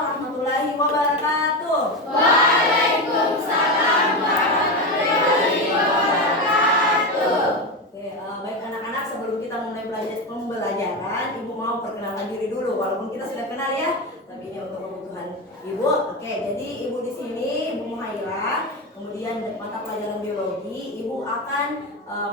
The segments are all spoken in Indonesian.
warahmatullahi wabarakatuh. Waalaikumsalam warahmatullahi wabarakatuh. Oke, baik anak-anak, sebelum kita mulai pembelajaran, Ibu mau perkenalkan diri dulu. Walaupun kita sudah kenal ya, tapi ini untuk kebutuhan Ibu. Oke, jadi Ibu di sini, Ibu Muhaira. Kemudian mata pelajaran biologi, Ibu akan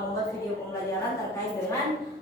membuat video pembelajaran terkait dengan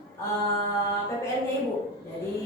PPL-nya Ibu. Jadi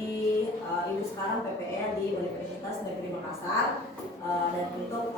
Ibu sekarang PPL di Universitas Negeri Makassar, dan untuk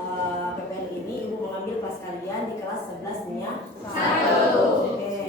PPL ini Ibu mengambil kelas kalian di kelas 11 dunia 1. Oke.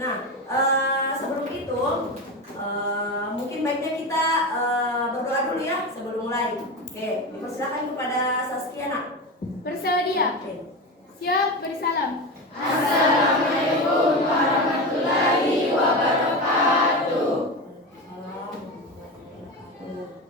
Nah, sebelum itu mungkin baiknya kita berdoa dulu ya sebelum mulai. Oke, dipersilakan kepada Saskia nak. Bersedia. Siap, bersalam. Assalamualaikum warahmatullahi wabarakatuh.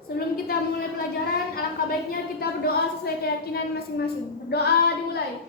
Sebelum kita mulai pelajaran, alangkah baiknya kita berdoa sesuai keyakinan masing-masing. Berdoa dimulai.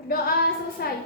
Berdoa selesai.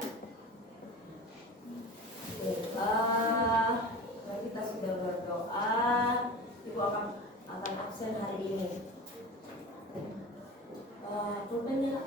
Kalau kita sudah berdoa, Ibu akan absen hari ini. Pulpennya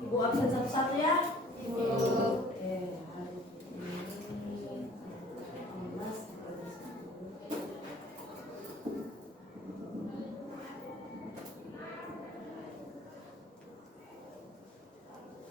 Ibu absen satu-satu ya. Oke, hari ini 18.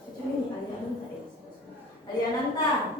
Cucu ini Aliananta ya. Aliananta.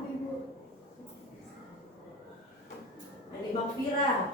Andi Makfira.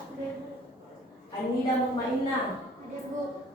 Anida Mutmainah. Hadir, Bu.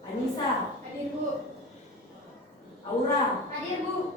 Anissa. Hadir, Bu. Aura. Hadir, Bu.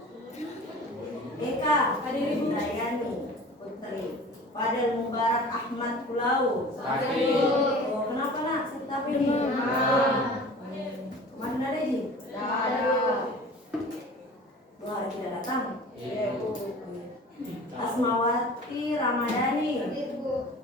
Eka. Hadir Ibu. Dayani Putri. Fadel Mubarak Ahmad Pulau. Hadir. Oh, kenapa nak sakit apa ini? Kemana ada Ji? Dua hari tidak datang. Iya, Bu. Asmawati Ramadhani. Hadir, Bu.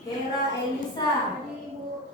Kera Elisa. Hadir, Bu.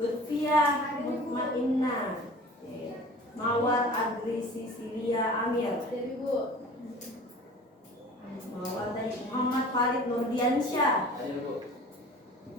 Lutfia Mutmainah. Mawar Adri Sisilia Amir. Hadir, Bu. Mawar tadi Muhammad Farid Nurdiansyah. Hadir, Bu.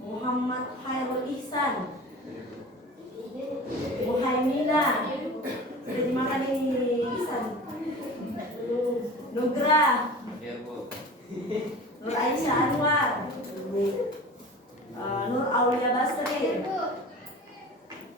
Muhammad Khairul Ihsan. Muhaimina. Sudah dimakan ini Ihsan. Nugra. Hadir, Bu. Nur Aisyah Anwar. Nur Aulia Basri. Hadir, Bu.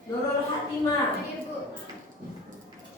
Nurul Hatimah. Hadir, Bu.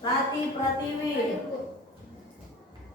Rati Pratiwi. Hadir, Bu.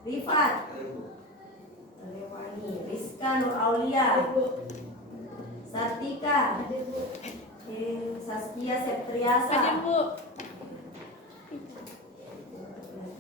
Rifat. Hadir, Bu. Rewani. Rizka Nur Aulia. Hadir, Bu. Sartika. Hadir, Bu. Saskia Septriasa. Hadir, Bu.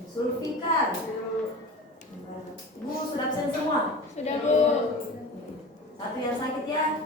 Sulfikar. Bu sudah absen semua? Sudah, Bu. Satu yang sakit ya.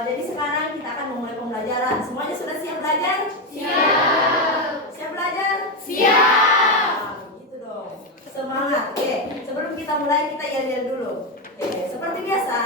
Jadi sekarang kita akan memulai pembelajaran. Semuanya sudah siap belajar? Siap. Siap belajar? Siap. Gitu dong. Semangat. Oke. Sebelum kita mulai kita yel-yel dulu. Oke. Seperti biasa.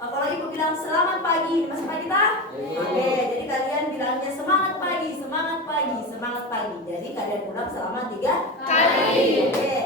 Kalau Ibu bilang selamat pagi, masih pagi tak? Oke. Jadi kalian bilangnya semangat pagi, semangat pagi, semangat pagi. Jadi kalian ulang selama 3 kali. Oke.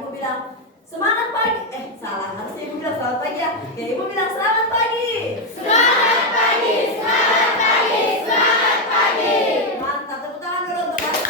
Ibu bilang semangat pagi. Salah. Harusnya Ibu bilang selamat pagi ya. Oke. Ibu bilang selamat pagi. Semangat pagi, semangat pagi, semangat pagi. Mantap. Tepuk tangan dulu untuk kalian.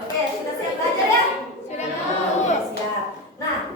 Oke. Sudah siap belajar ya? Sudah, Bu. Oke, siap. Nah,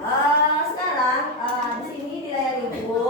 sekarang di sini di layar Ibu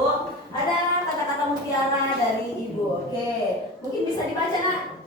ada kata-kata mutiara dari Ibu. Oke, mungkin bisa dibaca nak.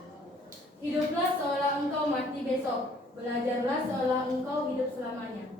Hiduplah seolah engkau mati besok. Belajarlah seolah engkau hidup selamanya.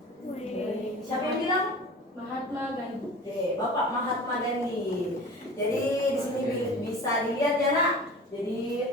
Siapa yang bilang? Mahatma Gandhi. Oke, Bapak Mahatma Gandhi. Jadi di sini bisa dilihat ya nak. Jadi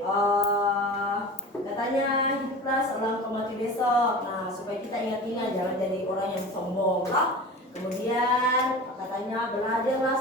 katanya hiduplah seolah engkau mati besok. Nah, supaya kita ingat-ingat jangan jadi orang yang sombong, toh. Kemudian katanya belajarlah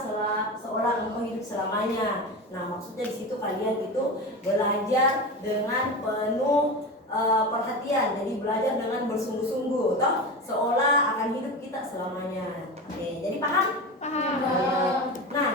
seolah engkau hidup selamanya. Nah, maksudnya di situ kalian itu belajar dengan penuh perhatian. Jadi belajar dengan bersungguh-sungguh, toh, seolah akan hidup kita selamanya. Oke, jadi paham? Paham. Nah,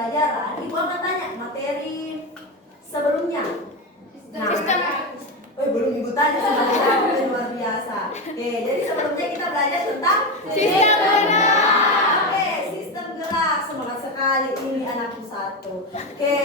pembelajaran, ibu akan tanya materi sebelumnya. Belum ibu tanya sebenarnya luar biasa. Oke, jadi sebelumnya kita belajar tentang Sistem gerak. Oke, sistem gerak. Semangat sekali ini anakku satu. Oke,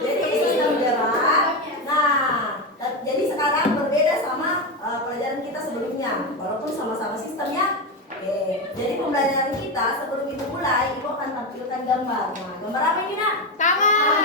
jadi sistem gerak. Nah, jadi sekarang berbeda sama pelajaran kita sebelumnya, walaupun sama-sama sistemnya. Oke, jadi pembelajaran kita sebelum ibu mulai, ibu akan tampilkan gambar. Nah, gambar apa ini nak? Tangan.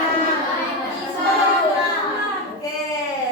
Oke,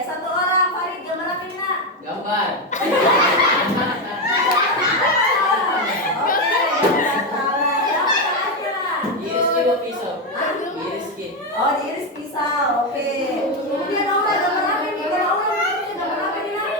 satu orang Farid, gambar apa ini nak? Gambar. Oke, gambar tangan. Gambar tangannya nak? Iris kilo pisau. Iris kilo. Oh, diiris pisau. Oke. Kemudian Aura gambar apa ini? Kalau Aura gambar apa ini nak?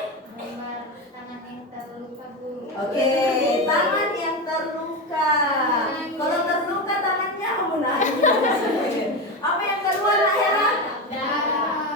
Tangan yang terluka, Bu. Oke, tangan yang terluka. Kalau terluka tangannya menangis. Apa yang keluar nak Hera?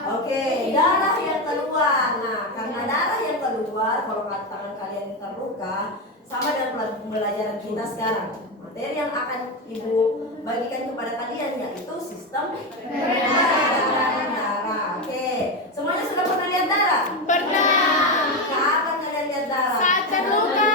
Oke, darah yang keluar. Nah, karena darah yang keluar, kalau tangan kalian terluka, sama dengan pembelajaran kita sekarang. Materi yang akan ibu bagikan kepada kalian yaitu sistem peredaran darah. Oke, semuanya sudah pernah lihat darah? Pernah. Kapan kalian lihat darah? Saat terluka.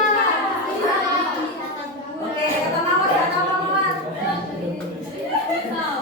Oke, kata mama, kata mama.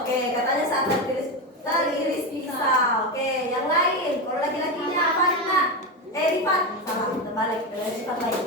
Oke, katanya saat teriris pisau. Oke, yang lain. Kalau laki-lakinya apa nak? Rifat. Salah, terbalik. Rifat lain.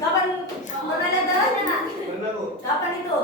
Kapan pernah lihat darahnya nak? Pernah Bu. Kapan itu?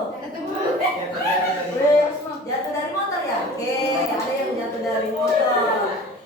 Jatuh dari motor ya? Oke, ada yang jatuh dari motor.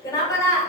Kenapa nak?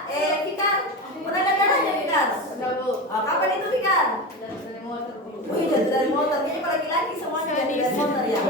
Fikar. Pernah lihat darahnya Fikar? Sudah, Bu. Oh, kapan itu Fikar? Dari motor, Bu. Wih, jatuh dari motor. Kayaknya kalau laki-laki semuanya jatuh dari motor ya.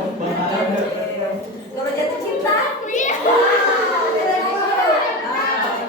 Kalau jatuh cinta? Iya. Beda motor.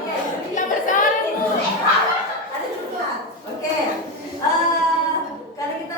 Iya. Yang besar, Bu. Ada juga. Oke. Karena kita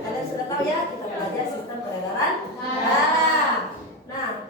kalian sudah tahu ya, kita belajar sistem peredaran darah. Nah,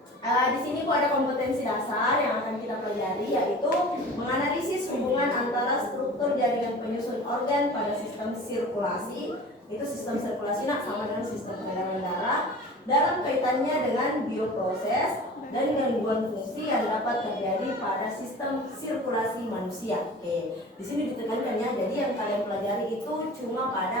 di sini Bu ada kompetensi dasar yang akan kita pelajari, yaitu menganalisis hubungan antara struktur jaringan penyusun organ pada sistem sirkulasi. Itu sistem sirkulasi nak sama dengan sistem peredaran darah dalam kaitannya dengan bioproses dan gangguan fungsi yang dapat terjadi pada sistem sirkulasi manusia. Oke, di sini ditekankan ya. Jadi yang kalian pelajari itu cuma pada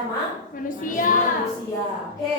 Manusia. Oke,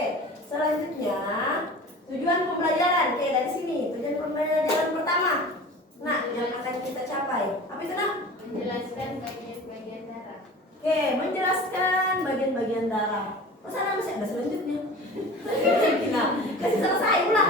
selanjutnya tujuan pembelajaran. Oke, dari sini tujuan pembelajaran pertama. Nah, yang akan kita capai. Apa itu nak? Menjelaskan bagian-bagian darah. Oke, menjelaskan bagian-bagian darah. Masa masih ada selanjutnya? Nah, kasih selesai pula.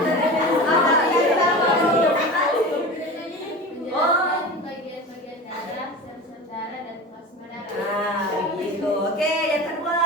Menjelaskan bagian-bagian darah, sel-sel darah, dan plasma darah. Nah, gitu. Oke, yang kedua.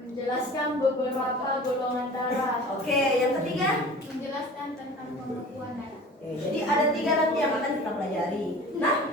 Menjelaskan beberapa golongan darah. Oke, yang ketiga. Menjelaskan tentang pembekuan darah. Oke, jadi ada 3 nanti yang akan kita pelajari. Nah,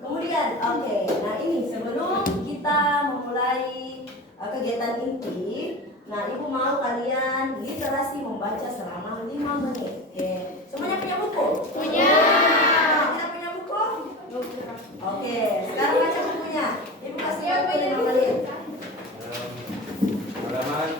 kemudian, oke. Nah ini sebelum kita memulai kegiatan inti, nah ibu mau kalian literasi membaca selama 5 menit. Oke, semuanya punya buku? Punya. Tidak punya buku? Oke, sekarang baca bukunya. Ibu kasih waktu 5 menit. Halaman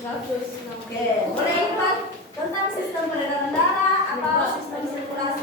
106. Oke, boleh ingat tentang sistem peredaran darah atau sistem sirkulasi?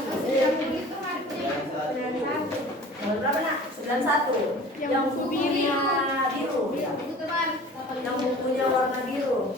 Nomor berapa nak? 91. Yang bukunya biru. Ya. Yang bukunya warna biru.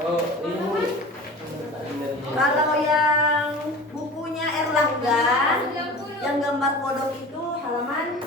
Oh, ini. Kalau yang bukunya Erlangga, yang gambar kodok itu halaman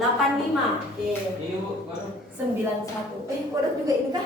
85. Oke. Ini Bu, baru. 91. Kodok juga ini kan?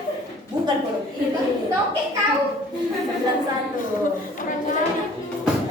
Bukan kodok. Ini. Oke, kau. 91.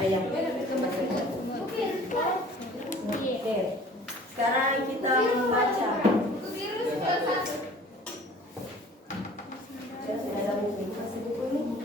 Ayam. Oke. Sekarang kita membaca. Saya sudah ada buku. Kasih buku ini.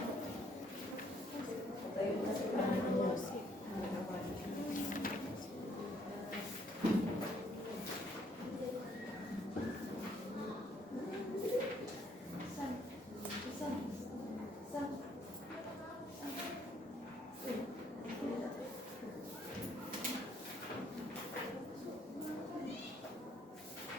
Atau ibu kasih kepada saya.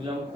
90.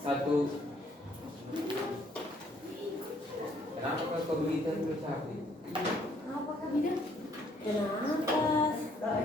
Satu. Kenapa kau berikan dulu sapi? Apa kan? Kenapa?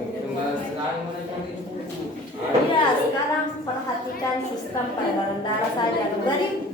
Kembali sekali mana cari buku. Iya, sekarang perhatikan sistem peredaran darah saja. Dari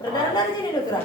peredaran darah jadi dokter.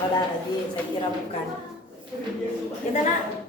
Oh, darah di, saya kira bukan. Kita nak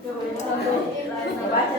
baca.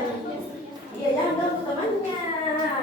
Iya, jangan ganggu temannya.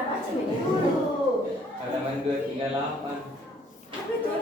Baca ini dulu. Halaman 238. Apa itu?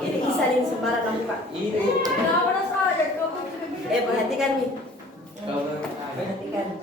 Ini kisahin sembarang kamu Pak. Ini Kenapa saja kau? Perhatikan nih. kau ada. Perhatikan.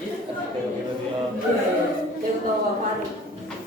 Dia ketawa Bapak.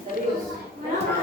Serius. Kenapa?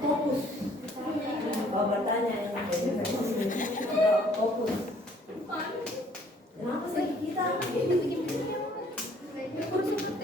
Fokus. Oh, bertanya ini. Fokus. Kenapa sih kita?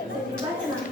Saya dibaca nak.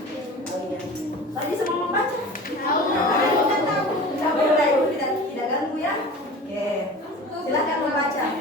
Oh iya. Tadi semua membaca. Tidak boleh, tidak ganggu ya. Oke. Silakan membaca.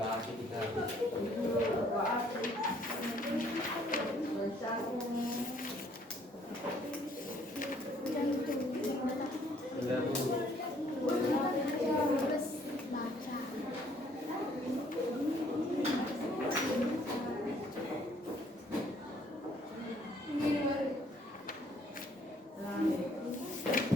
Bahas kita. Sudah Bu.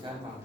Gampang.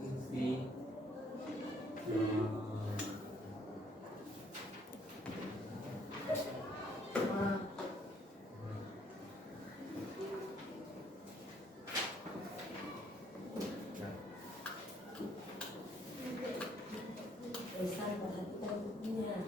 Fungsi Besar perhatikan bukunya.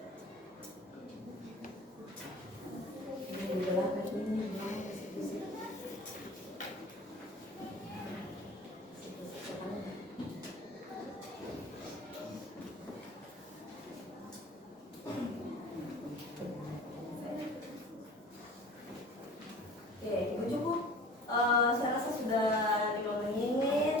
Saya rasa sudah 5 menit.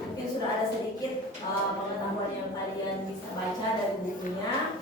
Mungkin sudah ada sedikit pengetahuan yang kalian bisa baca dari bukunya.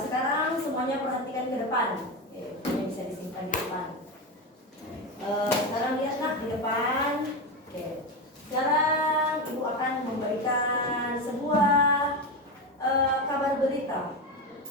Sekarang semuanya perhatikan ke depan. Ini bisa disimpan di depan. Sekarang lihat nak di depan. Sekarang ibu akan memberikan sebuah kabar berita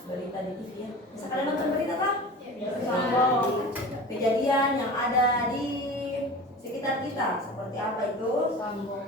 di TV ya. Bisa kalian nonton berita tak? Kejadian yang ada di sekitar kita seperti apa itu? Sambung.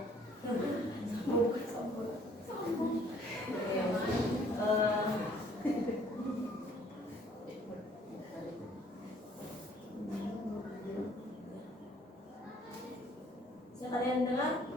Bisa kalian dengar?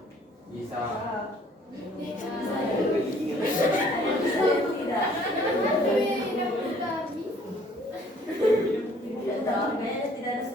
bisa. Tidak.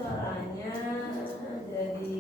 suaranya jadi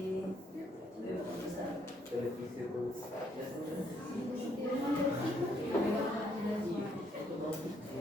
lebih besar. Televisi terus.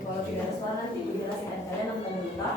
Kalau tidak ada suara nanti dijelaskan, kalian nonton dulu tak?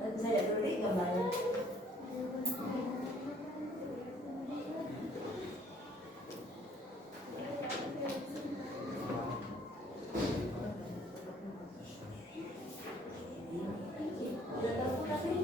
Nanti saya dulu deh gambarnya. Udah tahu kasih?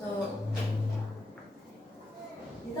So, kita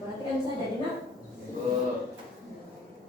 perhatikan saja, Dina.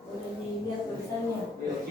Boleh dilihat tulisannya. Kita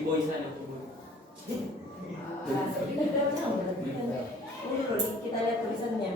tidak pernah memperhatikan. Ini dulu kita lihat tulisannya.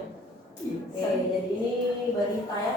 Oke, jadi ini berita ya.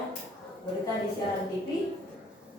Berita di siaran TV.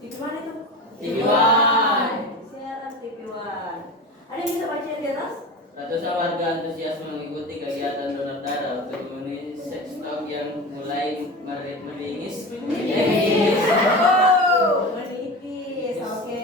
TV mana itu? TV One. Siaran TV One. Ada yang bisa baca yang di atas? Ratusan warga antusias mengikuti kegiatan donor darah untuk memenuhi stok yang mulai meringis. Oh, menipis. Oke,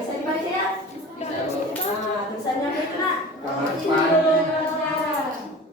bisa dibaca ya? Bisa, Bu. Nah, tulisannya apa itu, Nak? Aksi donor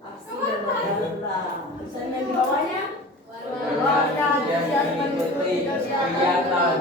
Aksi donor darah. Tulisan yang di bawahnya? Warga antusias mengikuti kegiatan.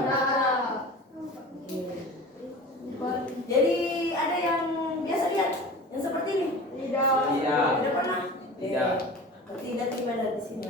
Jadi ada yang biasa lihat yang seperti ini? Tidak. Tidak pernah? Tidak. Tidak gimana di sini?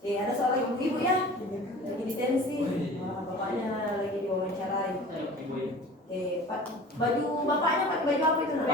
Oke, ada seorang ibu-ibu ya, lagi di tensi, bapaknya lagi diwawancarai. Oke, Pak, baju bapaknya pakai baju apa itu, Nak?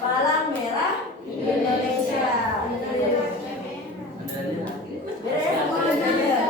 Palang merah Indonesia. Beres, bajunya.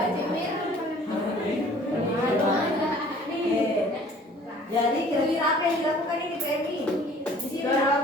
Jadi kira-kira apa yang dilakukan ini PMI? Di sini betul.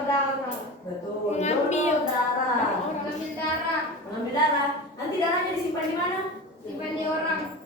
Mengambil darah. ambil darah, Mengambil darah. Nanti darahnya disimpan di mana? simpan di orang.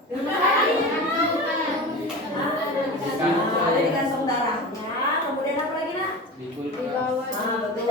Ada di kantong darahnya. Kemudian apa lagi, Nak? Betul.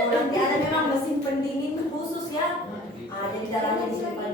Nanti ada memang mesin pendingin khusus ya. Jadi darahnya disimpan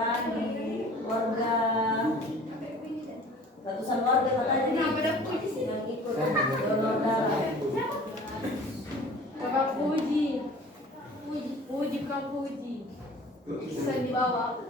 ditemukan di warga ratusan warga katanya nih yang ikut donor darah. Kakak Puji. Puji Kak Puji. Bisa dibawa.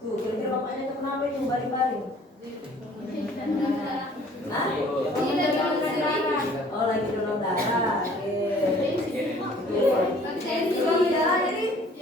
Tuh, kira-kira bapaknya itu kenapa ini baring-baring? Hah? Oh, lagi donor darah. Oke. Donor darah jadi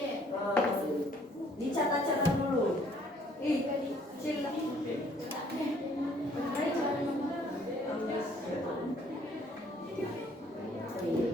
dicatat-catat dulu. Ih, kecil lah.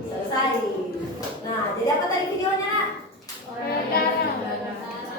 Selesai. Nah, jadi apa tadi videonya, Nak?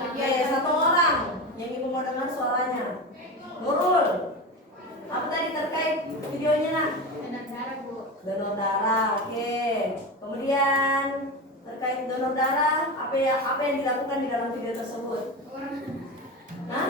Oke, satu orang yang ibu mau dengar suaranya. Nurul. Apa tadi terkait videonya, Nak? Donor darah. Oke. Kemudian terkait donor darah, apa yang dilakukan di dalam video tersebut? Hah?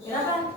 Kenapa?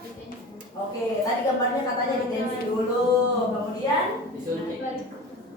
Oke, tadi gambarnya katanya ditensi dulu. Kemudian Disuntik.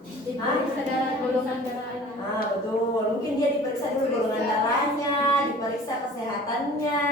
Diperiksa darah golongan darahnya. ah, betul. Mungkin dia diperiksa dulu golongan darahnya, diperiksa kesehatannya.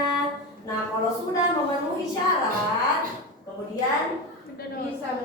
Nah, kalau sudah memenuhi syarat, kemudian Bisa.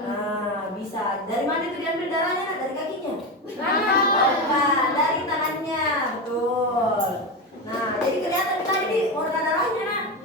bisa. Dari mana itu diambil darahnya? Nak? Dari kakinya? Nah. Bukan, dari tangannya. Betul. Nah, jadi kelihatan tadi nih warna darahnya, Nak.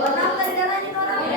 Warna apa tadi darahnya itu orang?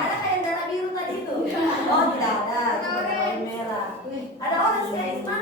Ada kayak darah biru tadi itu? Oh, tidak ada. Cuma darah merah. Ada orang sih, Isma?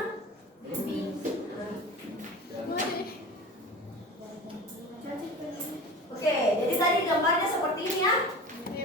Oke, jadi tadi gambarnya seperti ini ya.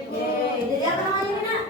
Oke, jadi apa namanya ini, Nak?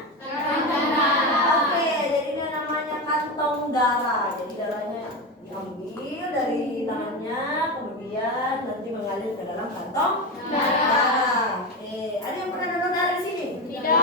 Oke, jadi ini namanya kantong darah. Jadi darahnya diambil dari tangannya, kemudian nanti mengalir ke dalam kantong darah. Oke, ada yang pernah donor darah di sini? Tidak.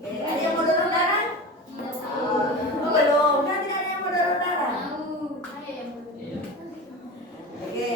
Oke, ada yang mau donor darah? Oh, belum. Kan tidak ada yang mau donor darah. Oke,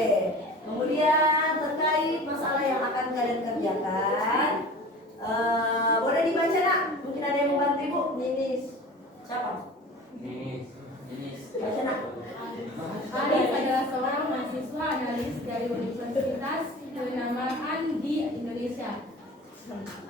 kemudian terkait masalah yang akan kalian kerjakan, boleh dibaca, Nak? Mungkin ada yang membantu Ibu. Ninis. Siapa? Ini. Baca, Nak. Aris adalah seorang mahasiswa analis dari Universitas kenamaan di Indonesia.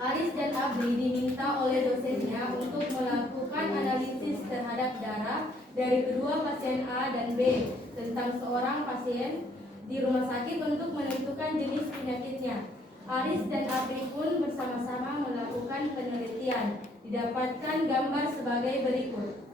Aris dan Abri diminta oleh dosennya untuk melakukan analisis terhadap darah dari kedua pasien A dan B tentang seorang pasien di rumah sakit untuk menentukan jenis penyakitnya. Aris dan Abri pun bersama-sama melakukan penelitian. Didapatkan gambar sebagai berikut.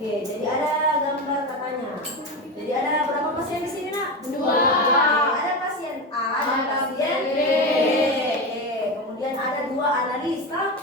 Oke, jadi ada gambar katanya. Jadi ada berapa pasien di sini, Nak? Dua. Ada pasien A dan pasien B. Oke, kemudian ada dua analisa.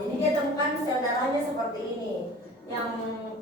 Jadi dia temukan sel darahnya seperti ini. Yang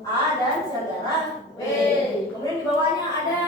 A dan sel darah B. Kemudian di bawahnya ada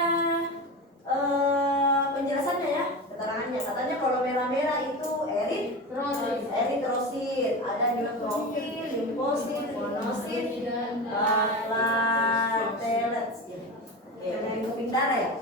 penjelasannya ya, keterangannya. Katanya kalau merah-merah itu eritrosit, ada neutrofil, limfosit, monosit, platelets. Oke, mungkin keping darah ya?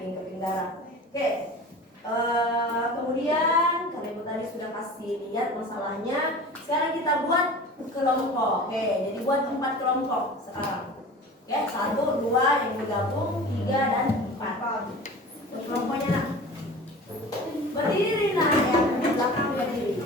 Keping darah. Oke. Kemudian kalian tadi sudah kasih lihat masalahnya. Sekarang kita buat kelompok. Oke, jadi buat 4 kelompok sekarang. Oke, 1, 2 yang bergabung, 3 dan 4. Untuk kelompoknya, Nak. Berdiri, Nak, yang di belakang berdiri.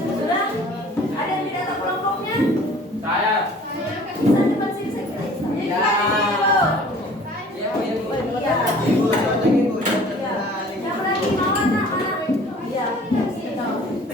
Sudah? Ada yang tidak tahu kelompoknya? Saya. Bisa cepat sini, saya kira. Ya. Iya. Iya. Yang lagi mana, Nak? Mana? Iya.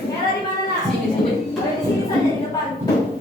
Merah di mana, Nak? Sini. Oh, di sini saja di depan.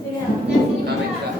Sini ya. Kami enggak.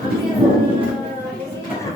Ambil di sini, Nak.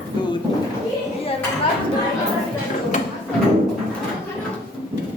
Iya, depan. Nah, ini masih berdiri.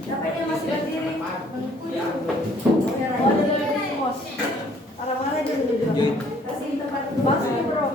Siapa ini yang masih berdiri? Merah. Oh, dia berdiri, Bos. Para mana dia berdiri? Kasih tempat duduk sini, Bro.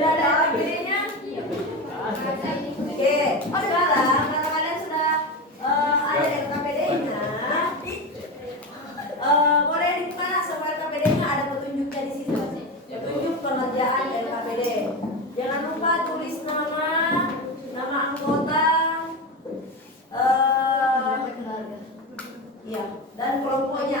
kelompoknya.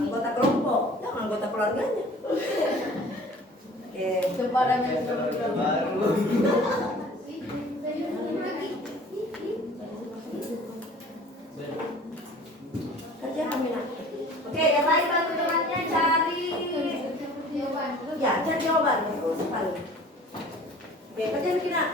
Anggota kelompok, jangan anggota keluarganya. Oke. Kepada yang baru. Kerja kami nak. Oke, yang lain bantu temannya cari. Ya, cari jawaban. Oh, sekali. Oke, kerja bikin nak.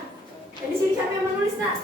Di sini siapa yang menulis nak?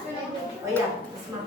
Oh iya, Isma.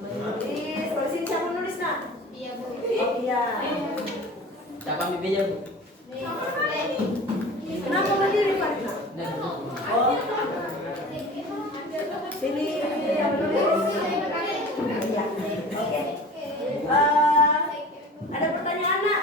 Menulis. Kalau di sini siapa menulis nak? Iya, Bu. Oh iya. Siapa mimpinya, Bu? Kenapa berdiri Pak? Oh. Sini yang menulis. Iya. Oke. Ada pertanyaan nak?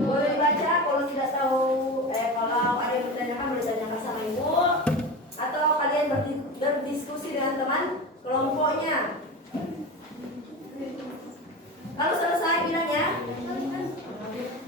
Boleh baca. Kalau tidak tahu, kalau ada yang bertanyakan boleh tanyakan sama ibu, atau kalian berdiskusi dengan teman kelompoknya. Kalau selesai bilang ya.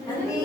Nanti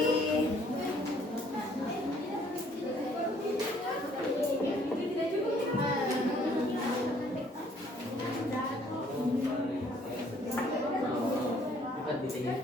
Bukan ditanya.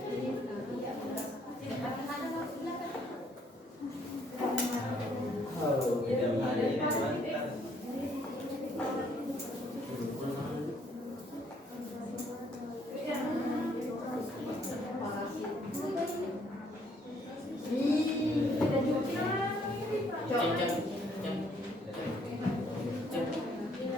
Oh, tidak hari ini mantap.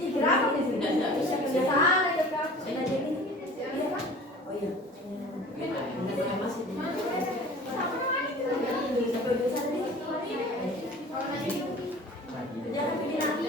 ih, berapa nih? Bisa kebiasaan aja Kak. Saya aja ini. Iya Pak. Oh iya. Enggak pakai masih. Bisa kebiasaan nih. Jangan bikin nanti.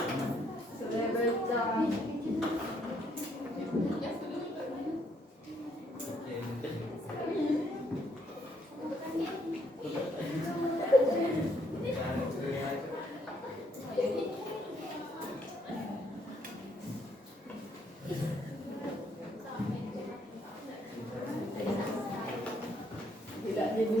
Tidak jadi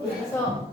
besok.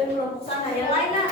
sudah di kelompok sana. Yang lain nak?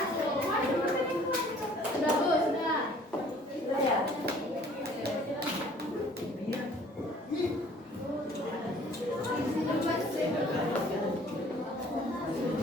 Sudah Bu, sudah. Sudah ya?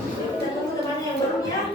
Kita tunggu temannya yang belum ya.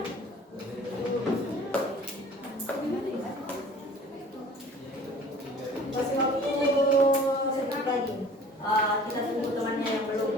Masih waktu sedikit lagi. Kita tunggu temannya yang belum.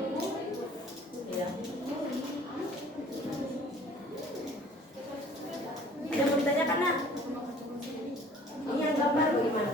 Iya. Ada mau ditanyakan nak? Ini yang gambar bagaimana?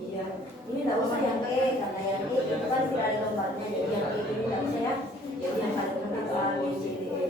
Iya, ini tidak usah yang E, karena yang E itu kan tidak ada gambarnya, jadi yang E ini tidak usah ya. Jadi yang paling penting itu A, B, C, D, E.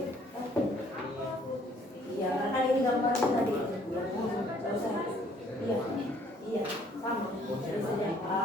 Iya, karena kan ini gambarnya tadi. Tidak usah. Iya, iya, sama. Jadi saja A,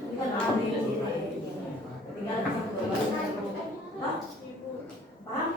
ini kan A, B, C, D, E. Tinggal satu gambar. Hah? Paham?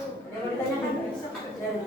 Ada yang mau ditanyakan? Dari.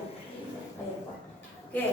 Ayo Pak. Oke.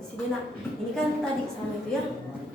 Di sini nak, ini kan tadi sama itu ya.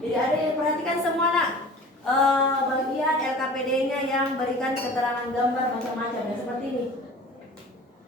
Jadi ada yang perhatikan semua nak. Bagian LKPD-nya yang berikan keterangan gambar macam-macam ya seperti ini.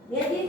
Lihat di.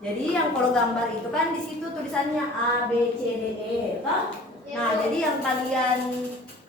Jadi yang kalau gambar itu kan di situ tulisannya A, B, C, D, E, toh? Nah, jadi yang kalian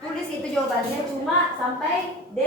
tulis itu jawabannya cuma sampai D.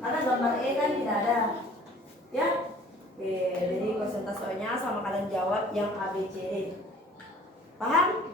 Karena gambar E kan tidak ada. Ya? Oke, jadi konsentrasinya sama kalian jawab yang A, B, C, D. Paham?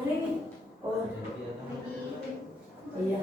Mana ini? Oh, iya.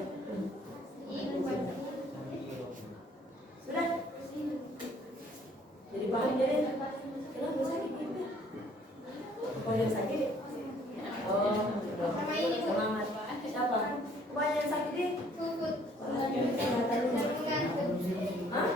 Sudah? Jadi paham jadi? Kenapa sakit gitu? Oh, yang sakit? Oh, Sama ini Bu. semangat. Siapa? Oh, yang sakit ini? Puput. Hah?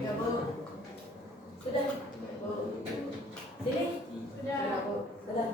Ya, Bu. Sudah? Bu. Sini? Sudah, Bu. Sudah.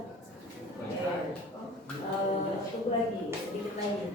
Tunggu lagi, sedikit lagi.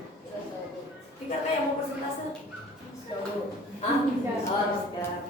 Pikir kayak mau persentase? Ah? Oh, sekarang.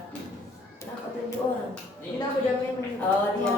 Kenapa 7 orang? Kita aku jawabnya menit. Oh, dia.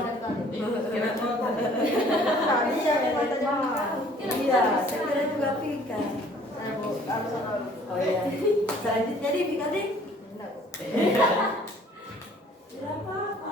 Iya, saya kira juga Pika. Oh iya. Selanjutnya di Pika deh. Tidak apa-apa.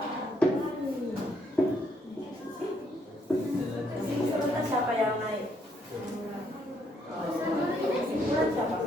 Sini sebentar siapa yang naik? Kesimpulan siapa?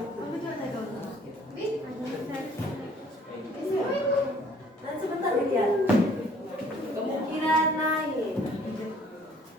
Dan sebentar dilihat. Kemungkinan naik.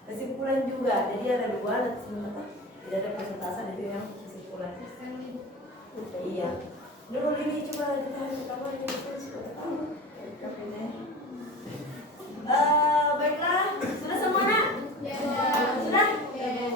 Kesimpulan juga. Jadi ada 2 dan sebentar. Tidak ada persentase itu yang kesimpulan. Iya. Nurul ini coba ditahan kamu ini sudah tahu. Baiklah, sudah semua nak? Sudah?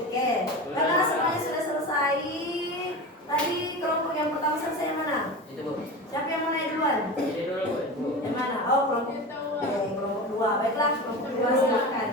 Oke. Karena semuanya sudah selesai. Tadi kelompok yang pertama selesai yang mana? Itu Bu. Siapa yang mau naik duluan? Jadi dulu Bu. Yang mana? Oh, kelompok 2. Baiklah, kelompok 2 silakan.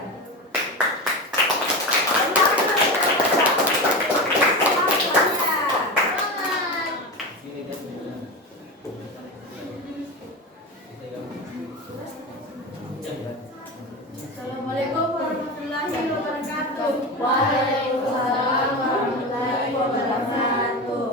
Assalamualaikum warahmatullahi wabarakatuh. Waalaikumsalam warahmatullahi wabarakatuh.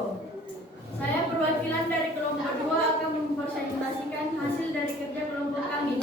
Saya perwakilan dari kelompok 2 akan mempresentasikan hasil dari kerja kelompok kami.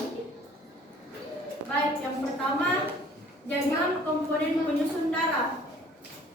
Baik, yang pertama, diagram komponen penyusun darah,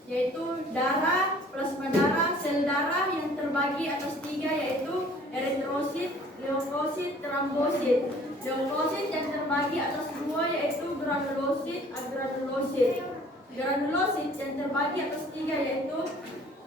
yaitu darah, plasma darah, sel darah yang terbagi atas 3, yaitu eritrosit, leukosit, trombosit. Leukosit yang terbagi atas 2, yaitu granulosit, agranulosit. Granulosit yang terbagi atas 3, yaitu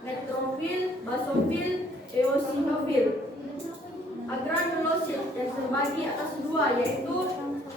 neutrofil, basofil, eosinofil. Agranulosit yang terbagi atas 2, yaitu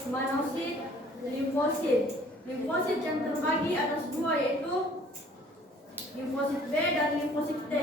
manosit, limfosit. Limfosit yang terbagi atas 2, yaitu limfosit B dan limfosit T.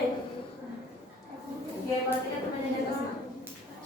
Oke, perhatikan teman-teman di atas.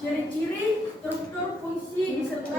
Ciri-ciri, struktur, fungsi disertai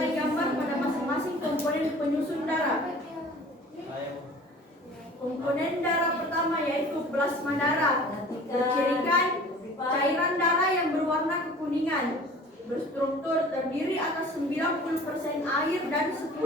Komponen darah pertama yaitu plasma darah, bercirikan cairan darah yang berwarna kekuningan, berstruktur terdiri atas 90% air dan 10%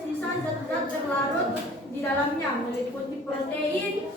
sisa zat-zat terlarut di dalamnya meliputi protein,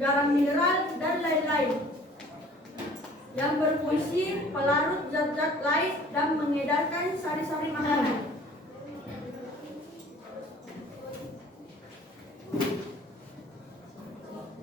garam mineral, dan lain-lain yang berfungsi pelarut zat-zat lain dan mengedarkan sari-sari makanan.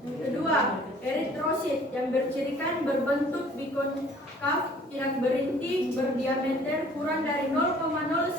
Yang kedua, eritrosit yang bercirikan berbentuk bikonkaf, tidak berinti, berdiameter kurang dari 0,01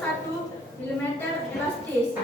mm, elastis.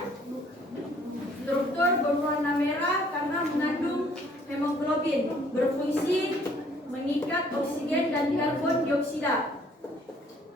Struktur berwarna merah karena mengandung hemoglobin, berfungsi mengikat oksigen dan karbon dioksida.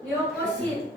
Leukosit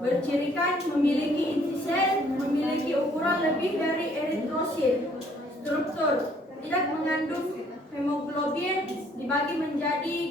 bercirikan memiliki inti sel, memiliki ukuran lebih dari eritrosit. Struktur tidak mengandung hemoglobin, dibagi menjadi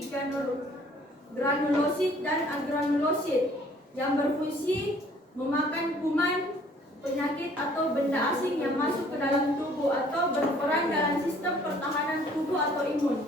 granulosit dan agranulosit yang berfungsi memakan kuman, penyakit atau benda asing yang masuk ke dalam tubuh atau berperan dalam sistem pertahanan tubuh atau imun.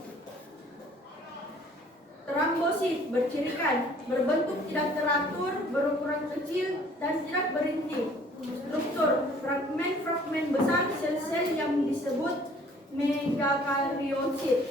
Trombosit bercirikan berbentuk tidak teratur, berukuran kecil dan tidak berinti. Struktur fragmen-fragmen besar sel-sel yang disebut megakaryosit,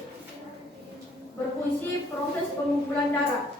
berfungsi proses pengumpulan darah.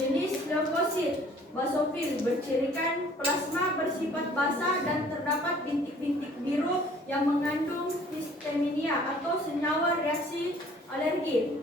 Jenis leukosit basofil bercirikan plasma bersifat basah dan terdapat bintik-bintik biru yang mengandung histaminia atau senyawa reaksi alergi,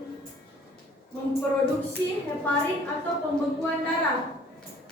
memproduksi heparin atau pembekuan darah,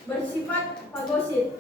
bersifat fagosit,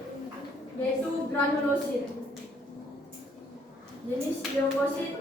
yaitu granulosit. Jenis leukosit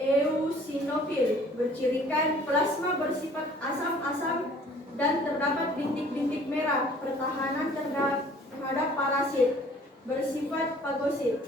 eosinofil bercirikan plasma bersifat asam-asam dan terdapat bintik-bintik merah, pertahanan terhadap parasit, bersifat fagosit,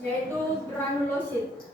yaitu granulosit.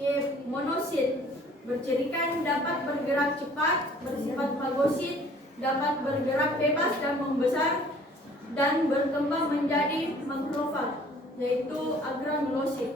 C. Monosit bercirikan dapat bergerak cepat, bersifat fagosit, dapat bergerak bebas dan membesar dan berkembang menjadi makrofag, yaitu agranulosit.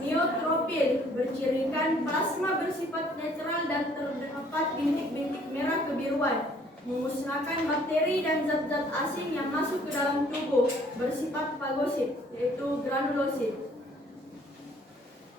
Neutropil bercirikan plasma bersifat netral dan terdapat bintik-bintik merah kebiruan, memusnahkan bakteri dan zat-zat asing yang masuk ke dalam tubuh, bersifat fagosit, yaitu granulosit.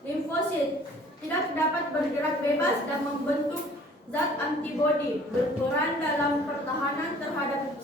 Limfosit tidak dapat bergerak bebas dan membentuk zat antibodi, berperan dalam pertahanan terhadap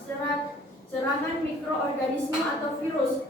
serangan mikroorganisme atau virus,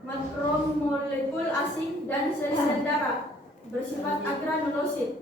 makromolekul asing dan sel-sel darah, bersifat agranulosit.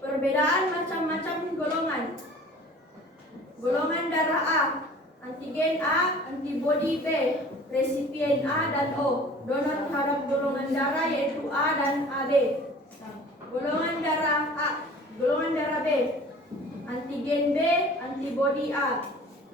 Perbedaan macam-macam golongan. Golongan darah A, antigen A, antibodi B, resipien A dan O. Donor terhadap golongan darah yaitu A dan AB. Golongan darah A, golongan darah B, antigen B, antibodi A,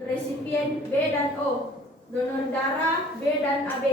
resipien B dan O. Donor darah B dan AB.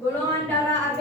Golongan darah AB,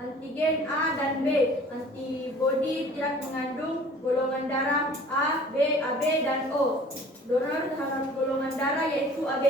antigen A dan B, antibodi tidak mengandung. Golongan darah A, B, AB dan O. Donor terhadap golongan darah yaitu AB.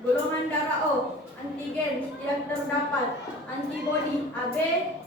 Golongan darah O, antigen tidak terdapat. Antibodi AB,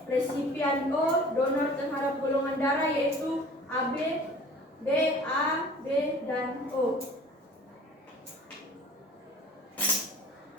resipien O. Donor terhadap golongan darah yaitu AB, B, A, B dan O.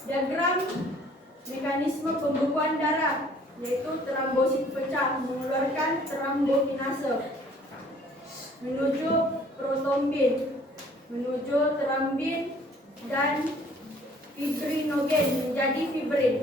Diagram mekanisme pembekuan darah, yaitu trombosit pecah mengeluarkan trombokinase menuju protombin, menuju trombin dan fibrinogen menjadi fibrin.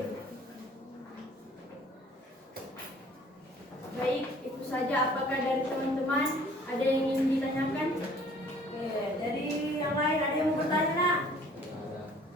Baik, itu saja. Apakah dari teman-teman ada yang ingin ditanyakan? Oke, dari yang lain ada yang mau bertanya, Nak?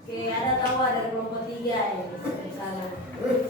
Oke, ada tawa dari kelompok 3 ya di sana.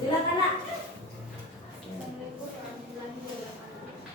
Silakan, Nak.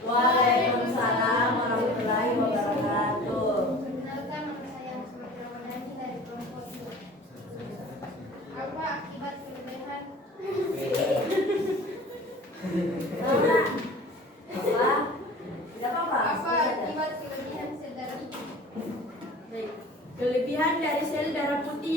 Waalaikumsalam warahmatullahi wabarakatuh. Perkenalkan, nama saya Asma Ramadhani dari kelompok 2. Apa akibat kelebihan? Nak. Apa? Tidak apa-apa. Apa akibat kelebihan sel darah?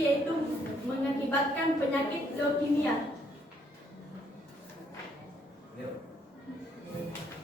yaitu mengakibatkan penyakit leukemia.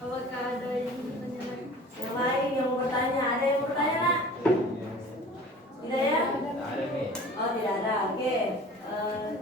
Apakah ada yang bertanya lagi? Yang lain yang mau bertanya, ada yang mau bertanya nak? Tidak ya? Ada nih. Oh tidak ada, oke.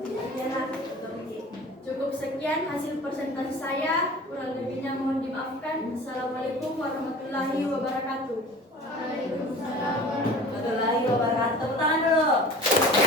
Iya nak, Dr. Vicky. Cukup sekian hasil presentasi saya, kurang lebihnya mohon dimaafkan. Assalamualaikum warahmatullahi wabarakatuh. Waalaikumsalam. Warahmatullahi wabarakatuh. Tepuk tangan dulu. Oke,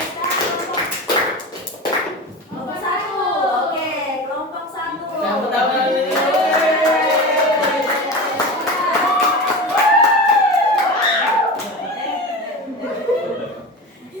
sekarang kelompok satu. Oke, kelompok satu. Yang pertama ini.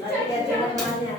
Oke, teman-temannya.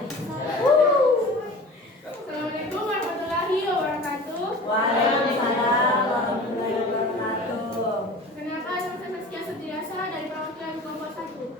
Assalamualaikum warahmatullahi wabarakatuh. Waalaikumsalam warahmatullahi wabarakatuh. Perkenalkan, nama saya Saskia Setiasa dari perwakilan kelompok 1.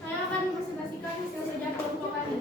Saya akan mempresentasikan hasil kerja kelompok kami.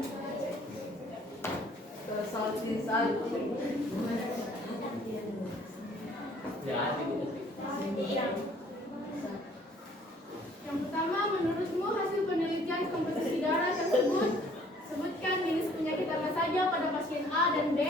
Yang pertama, menurutmu hasil penelitian komposisi darah tersebut, sebutkan jenis penyakit apa saja pada pasien A dan B.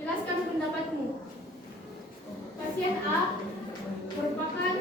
Jelaskan pendapatmu. Pasien A merupakan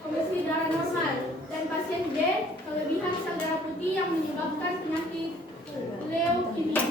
komposisi darah normal dan pasien B kelebihan sel darah putih yang menyebabkan penyakit leukemia.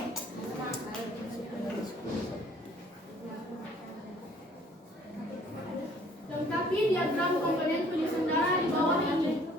Lengkapi diagram komponen penyusun darah di bawah ini.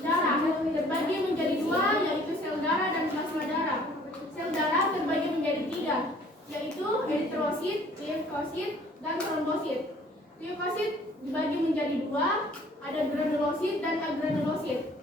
Darah terbagi menjadi dua, yaitu sel darah dan plasma darah. Sel darah terbagi menjadi tiga, yaitu eritrosit, leukosit, dan trombosit. Leukosit dibagi menjadi dua, ada granulosit dan agranulosit.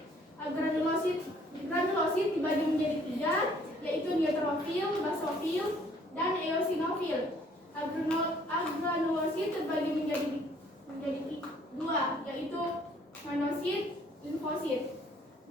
Granulosit dibagi menjadi tiga, yaitu neutrofil, basofil, dan eosinofil. Agranulosit terbagi menjadi dua, yaitu monosit, limfosit.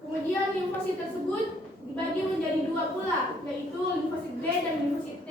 Kemudian limfosit tersebut dibagi menjadi dua pula, yaitu limfosit B dan limfosit T.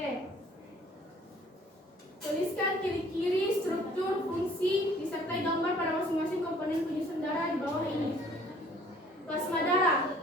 Tuliskan ciri-ciri, struktur, fungsi, disertai gambar pada masing-masing komponen penyusun darah di bawah ini. Plasma darah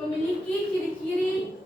memiliki ciri-ciri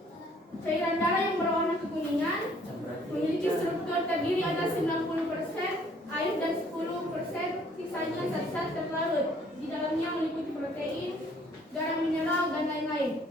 cairan darah yang berwarna kekuningan, memiliki struktur terdiri atas 90% air dan 10% sisanya zat-zat terlarut. Di dalamnya meliputi protein, darah mineral, dan lain-lain.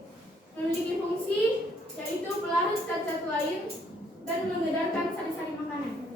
Memiliki fungsi yaitu pelarut zat-zat lain dan mengedarkan sari-sari makanan.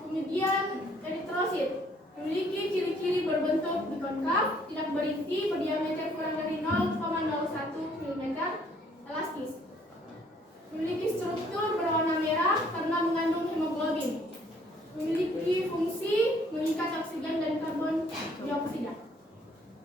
Kemudian eritrosit memiliki ciri-ciri berbentuk bikonkav, tidak berinti, berdiameter kurang dari 0,01 mm, elastis. Memiliki struktur berwarna merah karena mengandung hemoglobin. Memiliki fungsi mengikat oksigen dan karbon dioksida.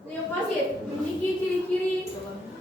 Leukosit memiliki ciri-ciri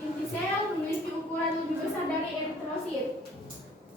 inti sel, memiliki ukuran lebih besar dari eritrosit.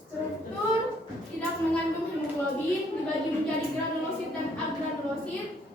Struktur tidak mengandung hemoglobin, dibagi menjadi granulosit dan agranulosit.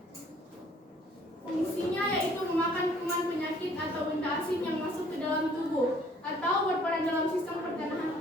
Fungsinya yaitu memakan kuman penyakit atau benda asing yang masuk ke dalam tubuh atau berperan dalam sistem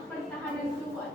pertahanan tubuh.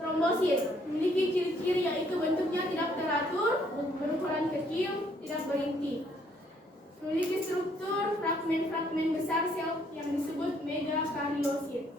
Trombosit memiliki ciri-ciri yaitu bentuknya tidak teratur, berukuran kecil, tidak berinti. Memiliki struktur fragmen-fragmen besar sel yang disebut megakariosit.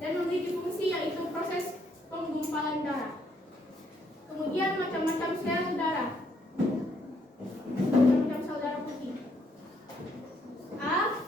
Dan memiliki fungsi yaitu proses penggumpalan darah. Kemudian macam-macam sel darah. Macam-macam sel darah putih. A.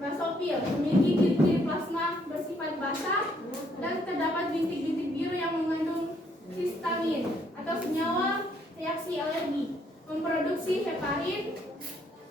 Basofil memiliki ciri-ciri plasma bersifat basah dan terdapat bintik-bintik biru yang mengandung histamin atau senyawa reaksi alergi. Memproduksi heparin,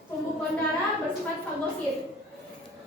pembukuan darah bersifat fagosit,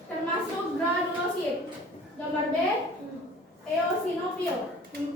termasuk granulosit. Gambar B, eosinofil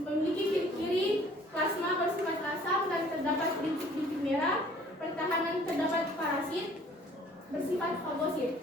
memiliki ciri-ciri plasma bersifat asam dan terdapat bintik-bintik merah. Pertahanan terdapat parasit bersifat fagosit,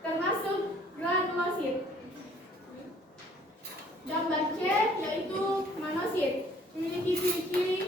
termasuk granulosit. Gambar C yaitu monosit memiliki ciri-ciri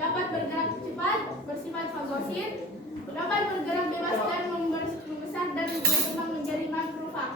dapat bergerak cepat bersifat fagosit, dapat bergerak bebas dan membesar dan berkembang menjadi makrofag,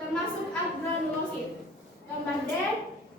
termasuk agranulosit. Gambar D,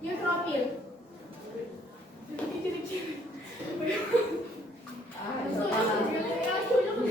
neutrofil memiliki ciri-ciri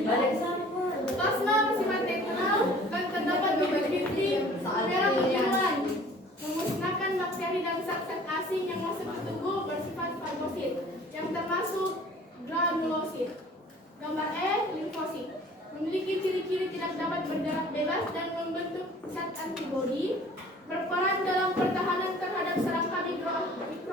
Balik sama.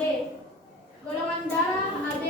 AB. Golongan darah AB,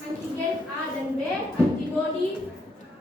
antigen A dan B, antibodi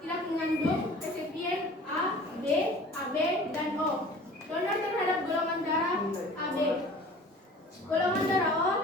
tidak mengandung resipien A, B, AB, dan O. Donor terhadap golongan darah AB. Golongan darah O,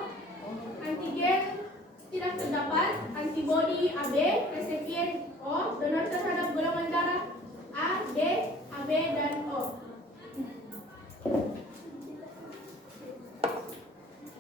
antigen tidak terdapat, antibodi AB, resipien O. Donor terhadap golongan darah A, B, AB, dan O.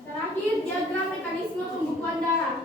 Terakhir, diagram mekanisme pembekuan darah.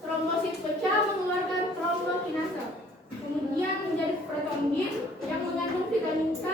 Trombosit pecah mengeluarkan trombokinase. Kemudian menjadi protombin yang mengandung vitamin K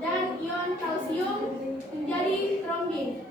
dan ion kalsium menjadi trombin.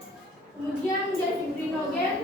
Kemudian menjadi fibrinogen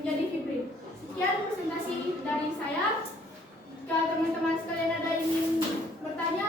menjadi fibrin. Sekian presentasi dari saya. Jika teman-teman sekalian ada yang ingin bertanya,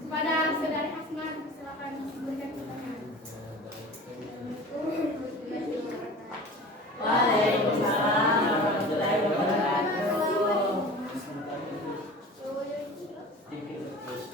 kepada saudari Hasman, silakan berikan pertanyaan. Waalaikumsalam warahmatullahi wabarakatuh.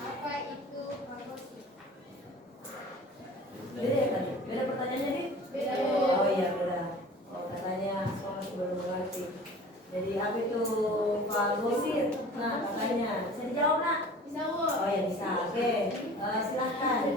Apa itu trombosit? Beda ya tadi? Beda pertanyaannya nih? Beda. Oh iya beda. Oh katanya soalnya sebelum mengerti. Jadi apa itu fagosit? Nah katanya bisa dijawab nak? Bisa, Bu. Oh ya bisa. Oke, silahkan.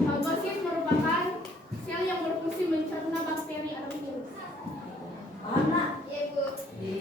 Fagosit merupakan sel yang berfungsi mencerna bakteri atau virus. Paham nak? Iya, Bu. Di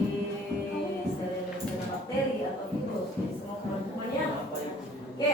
sel bakteri atau virus di semua kelompoknya. Oke,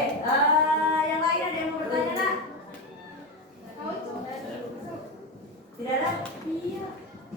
yang lain ada yang mau bertanya nak? Tahu itu? Tidak ada? Iya.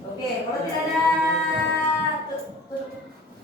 Oke, kalau tidak ada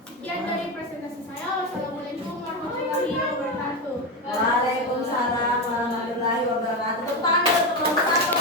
Sekian dari presentasi saya. Wassalamualaikum warahmatullahi wabarakatuh. Waalaikumsalam warahmatullahi wabarakatuh. Tepuk tangan dulu untuk kelompok satu.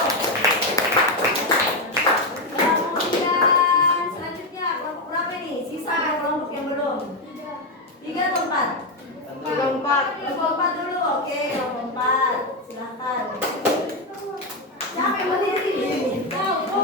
Kemudian selanjutnya kelompok berapa ini? Sisa kelompok yang belum? 3 atau 4? Kelompok 4 dulu. Oke, kelompok 4. Silahkan. Siapa yang berdiri? Siapa?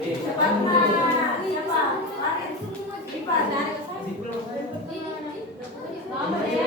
Cepat nak. Siapa? Farid. Ipan. Nomor ya.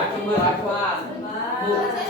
Aku berakuan.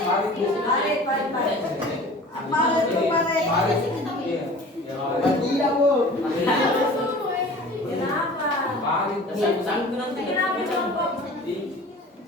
Farid. Apa itu Farid? Iya, Bu. Kenapa? Pesan-pesanku nanti. Kenapa kelompok?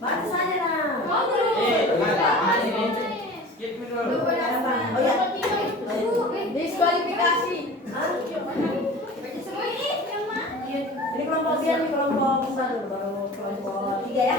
Baca saja nah. Skip dulu. Oh ya. Diskualifikasi. Hah? Ini kelompok dia, ini kelompok 1 baru kelompok 3 ya.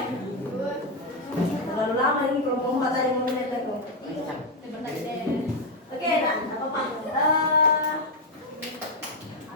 Terlalu lama ini kelompok 4 tadi mau menit aku. Oke, nah, apa-apa.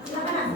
Silakan nak.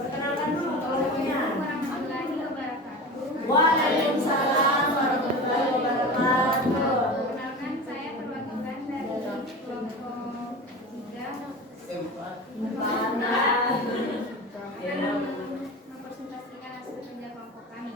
Perkenalkan dulu kelompoknya. Warahmatullahi wabarakatuh. Waalaikumsalam warahmatullahi wabarakatuh. Perkenalkan, saya perwakilan dari kelompok 3 Panas. akan mempresentasikan hasil kerja kelompok kami.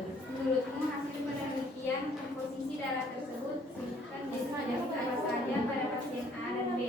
Menurutmu hasil penelitian komposisi darah tersebut sebutkan jenis apa saja pada pasien A dan B.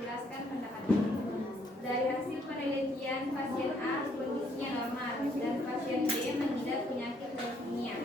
Jelaskan pendapatmu. Dari hasil penelitian, pasien A kondisinya normal dan pasien B mengidap penyakit leukemia.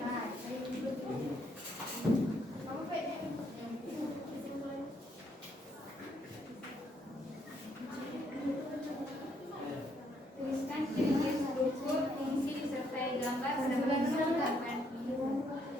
Tuliskan ciri-ciri struktur, fungsi disertai gambar pada bagian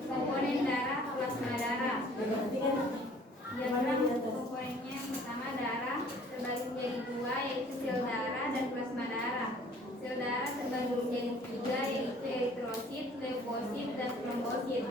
komponen darah, plasma darah. Diagram komponennya yang pertama darah terbagi menjadi 2 yaitu sel darah dan plasma darah. Sel darah terbagi menjadi 3 yaitu eritrosit, leukosit, dan trombosit.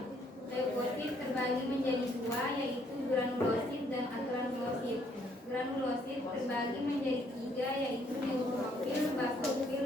Leukosit terbagi menjadi 2 yaitu granulosit dan agranulosit. Granulosit terbagi menjadi 3 yaitu neutrofil, basofil,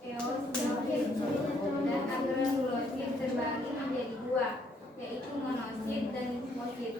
eosinofil. Dan agranulosit terbagi menjadi 2 yaitu monosit dan limfosit.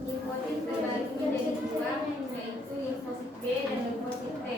Limfosit terbagi menjadi 2 yaitu limfosit B dan limfosit T.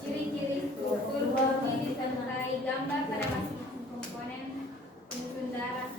Ciri-ciri struktur fungsi disertai gambar pada masing-masing komponen penyusun darah.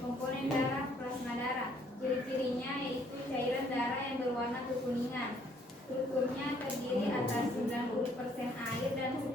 Komponen darah, plasma darah. Ciri-cirinya yaitu cairan darah yang berwarna kekuningan. Strukturnya terdiri atas 90% air dan 10%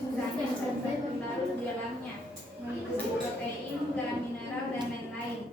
sisa yang terlarut di dalamnya, meliputi protein, garam mineral, dan lain-lain.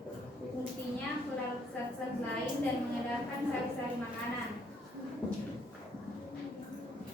fungsinya melarut zat-zat lain dan mengedarkan sari-sari makanan.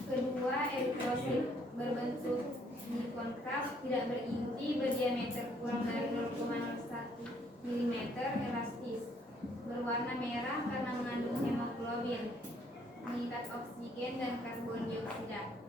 Kedua, eritrosit berbentuk dikonkav, tidak berinti, berdiameter kurang dari 0,01 mm, elastis, berwarna merah karena mengandung hemoglobin, mengikat oksigen dan karbon dioksida.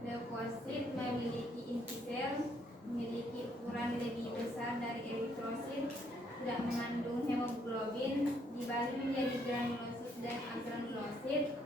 Leukosit memiliki inti sel, memiliki ukuran lebih besar dari eritrosit, tidak mengandung hemoglobin, dibagi menjadi granulosit dan agranulosit,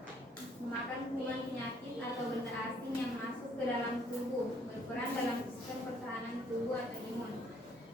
memakan kuman penyakit atau benda asing yang masuk ke dalam tubuh, berperan dalam sistem pertahanan tubuh atau imun.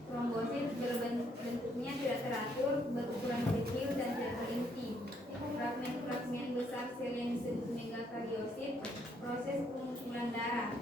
Trombosit bentuknya tidak teratur, berukuran kecil dan tidak berinti. Fragmen-fragmen besar sel yang disebut megakariosit, proses pengumpulan darah.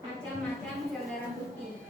Macam-macam sel darah putih.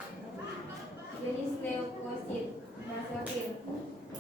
Jenis leukosit, basofil.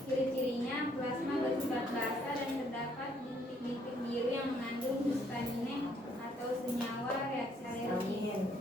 Ciri-cirinya plasma bersifat basa dan terdapat bintik-bintik biru yang mengandung histamine atau senyawa reaksi alergi.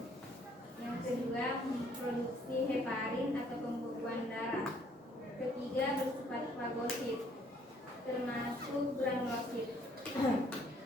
Yang kedua, memproduksi heparin atau pembekuan darah. Ketiga, bersifat fagosit, termasuk granulosit.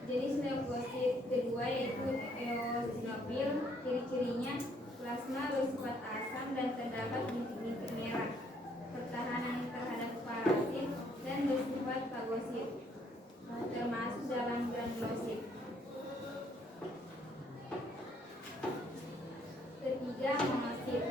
Jenis leukosit kedua yaitu eosinofil. Ciri-cirinya plasma bersifat asam dan terdapat bintik-bintik merah, pertahanan terhadap parasit, dan bersifat fagosit, termasuk dalam granulosit. Ketiga, monosit,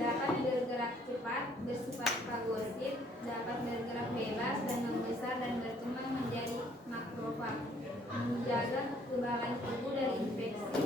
dapat bergerak cepat, bersifat fagosit, dapat bergerak bebas dan membesar dan berkembang menjadi makrofag, menjaga kekebalan tubuh dari infeksi,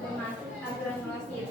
termasuk agranulosit.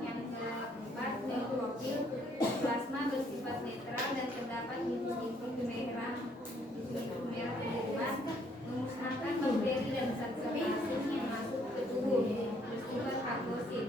Yang keempat, neutrofil, plasma bersifat netral dan terdapat bintik-bintik merah kebiruan, memusnahkan bakteri dan zat-zat asing yang masuk ke tubuh, bersifat fagosit,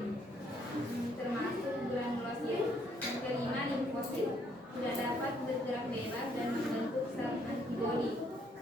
termasuk granulosit. Yang kelima, limfosit, tidak dapat bergerak bebas dan membentuk sel antibodi,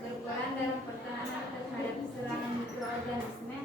berperan dalam pertahanan terhadap serangan mikroorganisme,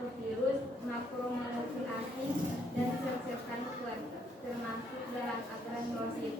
virus, makromolekul asing, dan sel-sel kanker, termasuk dalam agranulosit.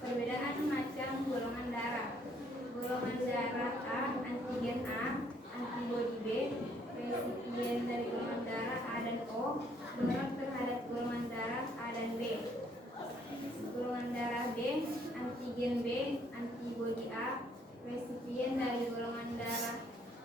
Perbedaan macam golongan darah. Golongan darah A, antigen A, antibodi B, resipien dari golongan darah A dan O, donor terhadap golongan darah A dan B. Golongan darah B, antigen B, antibodi A, resipien dari golongan darah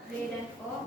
B dan O,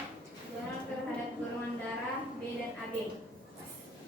donor terhadap golongan darah B dan AB.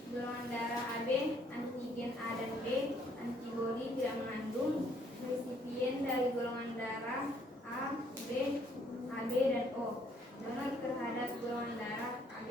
Golongan darah AB, antigen A dan B, antibodi tidak mengandung, resipien dari golongan darah A, B, AB dan O, donor terhadap golongan darah AB.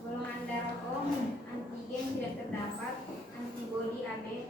Golongan darah O, antigen tidak terdapat, antibodi AB,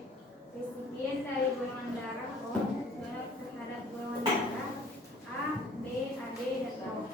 resipien dari golongan darah O, donor terhadap golongan darah A, B, AB dan O.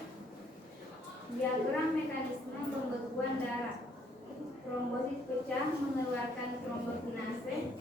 Diagram mekanisme pembekuan darah. Trombosit pecah mengeluarkan trombokinase,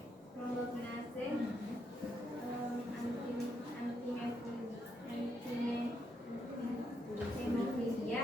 antihemofilia,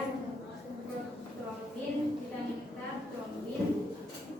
trombin, vitamin K, trombin,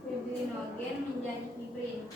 fibrinogen menjadi fibrin.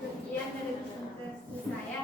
Sekian dari presentasi saya.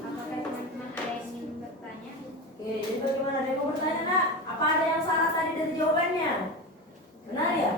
Apakah teman-teman ada yang ingin bertanya? Oke, jadi bagaimana? Ada yang mau bertanya, Nak? Apa ada yang salah tadi dari jawabannya? Benar ya?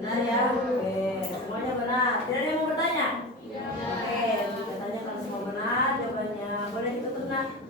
Benar ya? Oke, semuanya benar. Tidak ada yang mau bertanya? Oke, kita tanya kalau semua benar jawabannya. Boleh ditutup, Nak?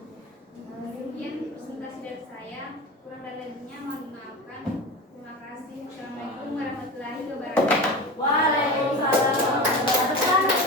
Sekian presentasi dari saya. Kurang dan lebihnya mohon dimaafkan. Terima kasih. Assalamualaikum warahmatullahi wabarakatuh. Waalaikumsalam warahmatullahi wabarakatuh.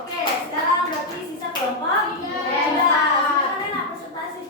Oke, sekarang berarti sisa kelompok 3. Silakan Enak presentasi.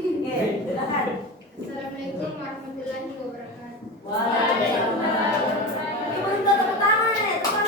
Oke, silakan. Assalamualaikum warahmatullahi wabarakatuh. Waalaikumsalam. Ibu minta tepuk tangan nih, teman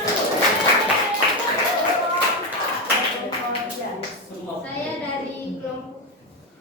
Saya dari kelompok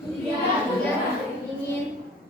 3 ingin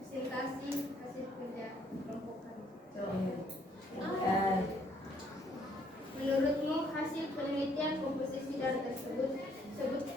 presentasi hasil kerja kelompok kami. Menurutmu hasil penelitian komposisi darah tersebut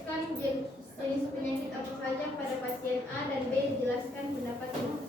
Jelaskan jenis penyakit apa saja pada pasien A dan B. Jelaskan pendapatnya.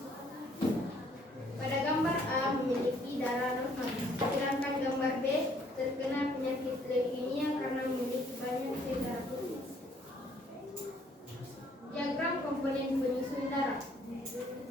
Pada gambar A memiliki darah normal, sedangkan gambar B terkena penyakit leukemia karena memiliki banyak sel darah putih. Diagram komponen penyusun darah.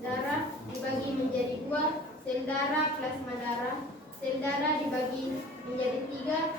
Darah dibagi menjadi dua, sel darah, plasma darah. Sel darah dibagi menjadi tiga,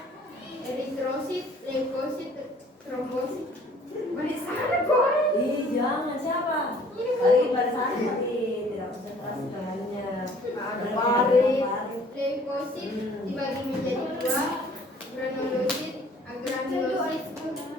eritrosit, leukosit, trombosit. Mana sana boy? Ih, jangan siapa? Kali pada sana tapi tidak konsentrasi tangannya. Ada pare. Leukosit dibagi menjadi dua, granulosit, agranulosit.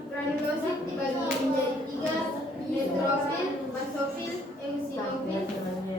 Granulosit dibagi menjadi tiga, neutrofil, basofil, eosinofil.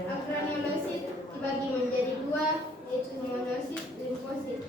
Agranulosit dibagi menjadi dua, yaitu monosit, limfosit.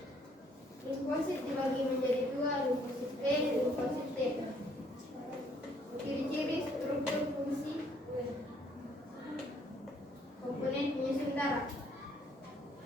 Limfosit dibagi menjadi dua, limfosit B, limfosit T. Ciri-ciri struktur fungsi komponen penyusun darah.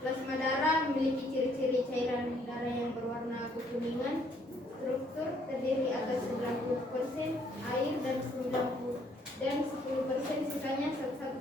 Plasma darah memiliki ciri-ciri cairan darah yang berwarna kekuningan. Struktur terdiri atas 90% air dan 10% sisanya zat-zat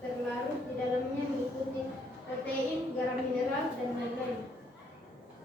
terlarut di dalamnya mengikuti protein, garam mineral, dan lain-lain.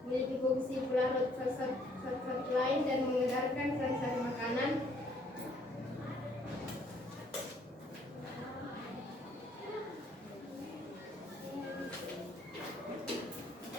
Memiliki fungsi pelarut zat-zat lain dan mengedarkan sel-sel makanan.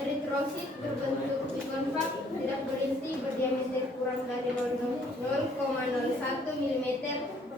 Eritrosit berbentuk bikonvak, tidak berinti, berdiameter kurang dari 0,01 mm,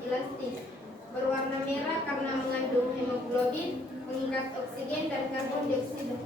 elastis. Berwarna merah karena mengandung hemoglobin, mengikat oksigen dan karbon dioksida.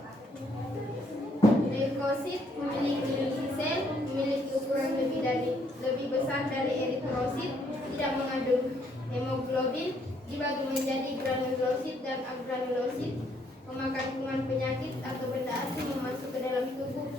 Leukosit memiliki sel, memiliki ukuran lebih besar dari eritrosit, tidak mengandung hemoglobin, dibagi menjadi granulosit dan agranulosit, memakan kuman penyakit atau benda asing masuk ke dalam tubuh.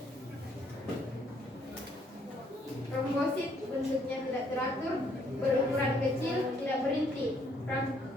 Trombosit bentuknya tidak teratur, berukuran kecil, tidak berinti.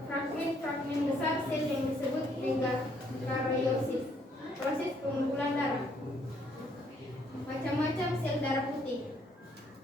Fragmen besar sel yang disebut megakaryosis. Proses pengumpulan darah. Macam-macam sel darah putih.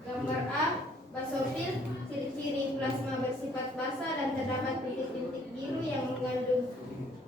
Gambar A, basofil, ciri-ciri plasma bersifat basah dan terdapat titik-titik biru yang mengandung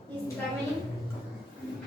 histamin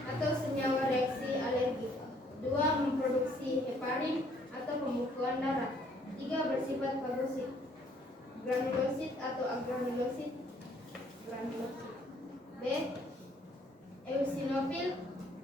atau senyawa reaksi alergi. 2. Memproduksi heparin atau pembukuan darah. 3. Bersifat fagosit. Granulosit atau agranulosit. B. Eosinofil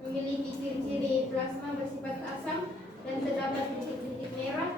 memiliki ciri-ciri plasma bersifat asam dan terdapat titik-titik merah.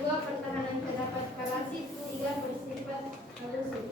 2. Pertahanan terdapat kalasit. 3. Bersifat fagosit.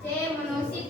C. Monosit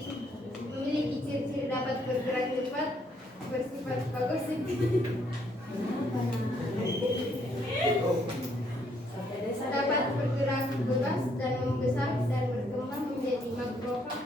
memiliki ciri-ciri dapat bergerak cepat, bersifat fagosit. Dapat bergerak bebas dan membesar dan berkembang menjadi makrofag,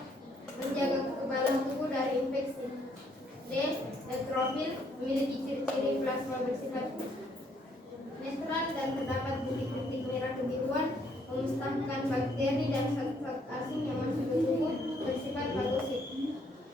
menjaga kekebalan tubuh dari infeksi. D. Neutrofil memiliki ciri-ciri plasma bersifat netral dan terdapat titik-titik merah kebiruan, memusnahkan bakteri dan zat-zat asing yang masuk ke tubuh, bersifat fagosit.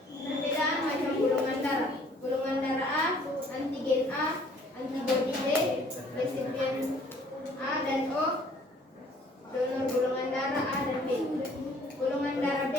Perbedaan macam golongan darah. Golongan darah A, antigen A, antibodi B, resipien A dan O, donor golongan darah A dan B. Golongan darah B,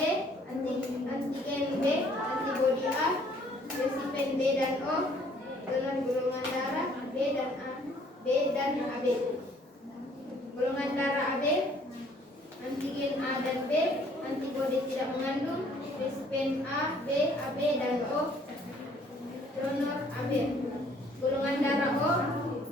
antigen B, antibodi A, resipien B dan O, donor golongan darah B dan A, B dan AB. Golongan darah AB, antigen A dan B, antibodi tidak mengandung, resipien A, B, AB dan O, donor AB. Golongan darah O,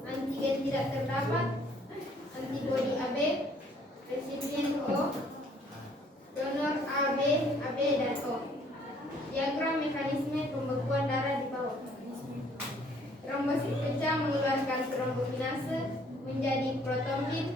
antigen tidak terdapat, antibodi AB, resipien O, donor AB, AB dan O. Diagram mekanisme pembekuan darah di bawah. Trombosit pecah mengeluarkan trombokinase menjadi protombin.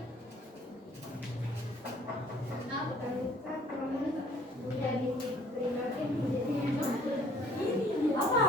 Menjadi fibrinogen Apa?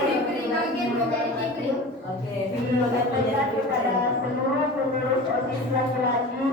fibrinogen menjadi fibrin. Oke, fibrinogen menjadi Kepada seluruh pengurus OSIS laki-laki,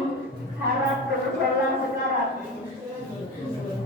harap berjalan sekarang.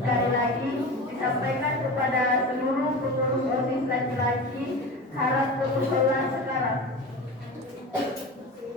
Sekali lagi disampaikan kepada seluruh pengurus OSIS laki-laki, syarat kemudahan setara.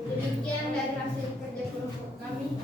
Demikian dari hasil kerja kelompok kami.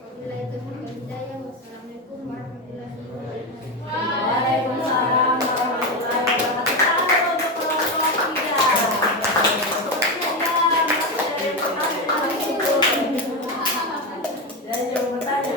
Wabillahi taufiq wal hidayah. Wassalamualaikum warahmatullahi wabarakatuh. Waalaikumsalam warahmatullahi wabarakatuh. Salam untuk kelompok 3. Dan jangan bertanya.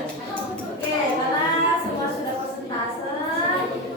Oke, karena semua sudah persentase,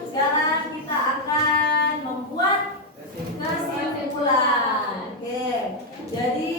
sekarang kita akan membuat kesimpulan. Oke, jadi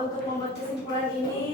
untuk membuat kesimpulan ini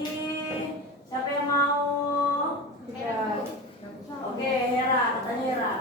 siapa yang mau? Oke, Hera, katanya Hera.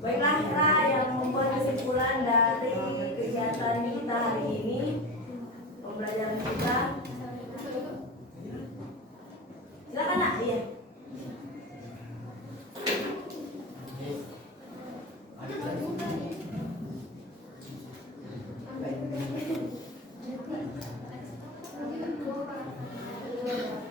Baiklah Hera yang membuat kesimpulan dari kegiatan kita hari ini, pembelajaran kita. Silakan Nak. Iya.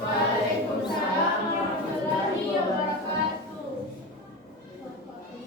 Waalaikumsalam warahmatullahi wabarakatuh.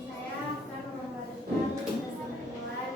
Saya akan memberikan kesimpulan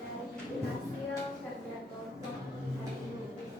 dari hasil kerja kelompok hari ini.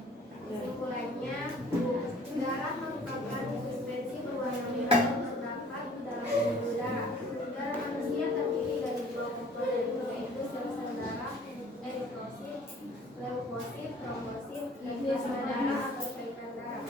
Kesimpulannya, darah merupakan substansi berwarna merah yang terdapat dalam pembuluh darah. Darah manusia terdiri dari dua komponen, yaitu sel-sel darah, eritrosit, leukosit, trombosit, dan plasma darah atau cairan darah.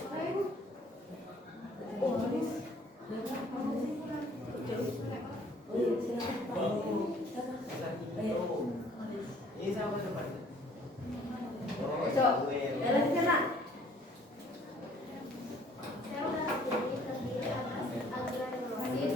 Sel darah ini terdiri atas agranulosit,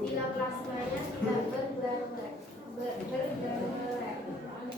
bila plasmanya tidak bergranuler,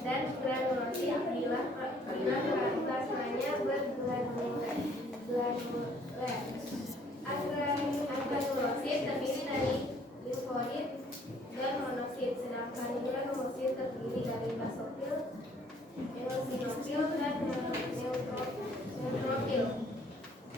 dan granulosit bila plasmanya bergranuler. Agranulosit terdiri dari limfoid dan monosit, sedangkan granulosit terdiri dari basofil, eosinofil, dan neutrofil.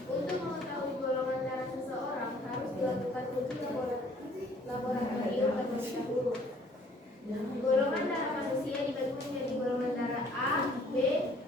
Untuk mengetahui golongan darah seseorang harus dilakukan uji laboratorium terlebih dahulu. Golongan darah manusia dibagi menjadi golongan darah A, B,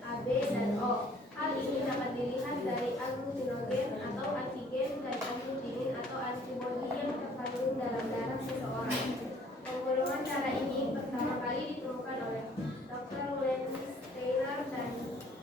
AB, dan O. Hal ini dapat dilihat dari aglutinogen atau antigen dan aglutinin atau antibodi yang terkandung dalam darah seseorang. Penggolongan darah ini pertama kali ditemukan oleh Dr. Lenz Taylor dan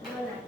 Donat.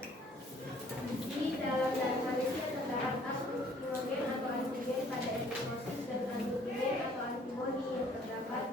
Di dalam darah manusia terdapat aglutinogen atau antigen pada eritrosit dan aglutinin atau antibodi yang terdapat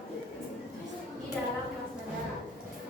di dalam plasma darah.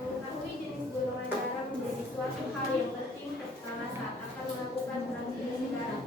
Mengetahui jenis golongan darah menjadi suatu hal yang penting tatkala saat akan melakukan transfusi darah.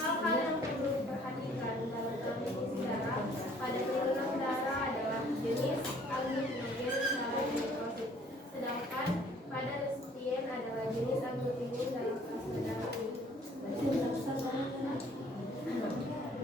Hal-hal yang perlu diperhatikan dalam transfusi darah pada golongan darah adalah jenis aglutinogen dalam eritrosit, sedangkan pada resipien adalah jenis aglutinin dalam plasma darah ini.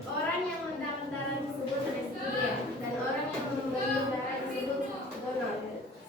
Orang yang mendapat darah disebut resipien dan orang yang memberi darah disebut donor.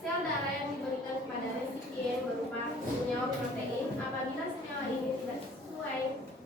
Sel darah yang diberikan kepada resipien berupa senyawa protein. Apabila senyawa ini tidak sesuai,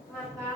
maka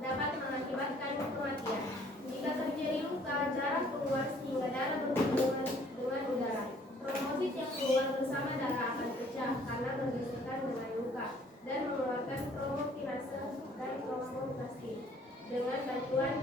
dapat mengakibatkan kematian. Jika terjadi luka, darah keluar sehingga darah berhubungan dengan udara. Trombosit yang keluar bersama darah akan pecah karena bergesekan dengan luka dan mengeluarkan trombokinase dan tromboplastin. Dengan bantuan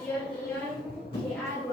ion-ion Ga2+,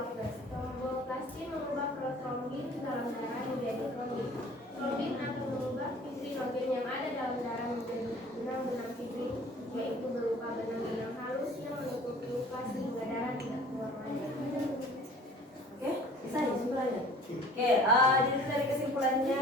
tromboplastin mengubah protrombin dalam darah menjadi trombin. Trombin akan mengubah fibrinogen yang ada dalam darah menjadi benang-benang fibrin, yaitu berupa benang-benang halus yang menutupi luka sehingga darah tidak keluar lagi. Oke, bisa ya kesimpulannya? Oke, jadi dari kesimpulannya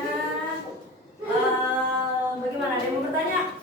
bagaimana? Ada yang mau bertanya?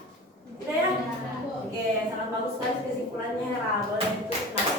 Tidak ya? Oke, sangat bagus sekali kesimpulannya Hera. Boleh ditutup.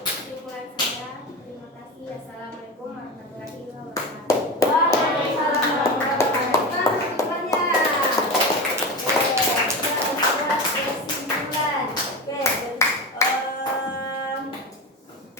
Kesimpulan saya, terima kasih. Assalamualaikum warahmatullahi wabarakatuh. Waalaikumsalam warahmatullahi wabarakatuh. Kesimpulannya. Kesimpulan. Oke,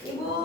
Ibu,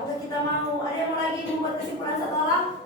udah kita mau. Ada yang mau lagi membuat kesimpulan satu orang?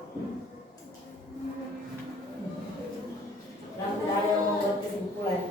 Tidak ada yang membuat kesimpulan.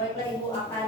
Baiklah Ibu akan.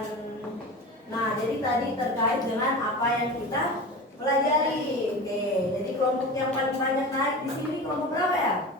Nah, jadi tadi terkait dengan apa yang kita pelajari. Oke, jadi kelompok yang paling banyak naik di sini kelompok berapa ya?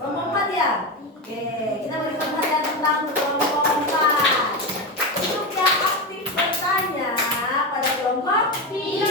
Kelompok 4 ya? Oke, kita beri perhatian tentang kelompok 4. Untuk yang aktif bertanya pada kelompok 3.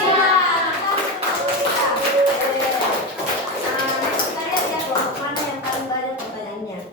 Nah, kita lihat ya kelompok mana yang paling banyak pertanyaannya.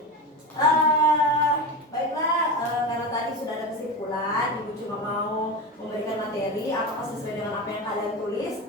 Baiklah, karena tadi sudah ada kesimpulan, Ibu cuma mau memberikan materi apakah sesuai dengan apa yang kalian tulis.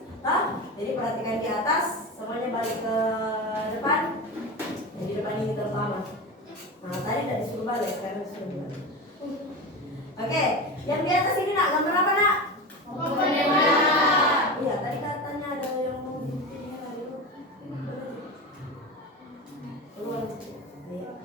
Jadi perhatikan di atas, semuanya balik ke depan. Jadi depan ini terutama. Nah, tadi udah disuruh balik, sekarang disuruh balik. Oke, yang di atas ini nak, gambar apa nak? Komponen. Iya, tadi katanya ada yang mau dipilih. Keluar. Ayo.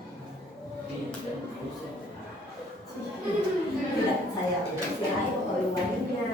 Tidak, saya silakan keluarnya.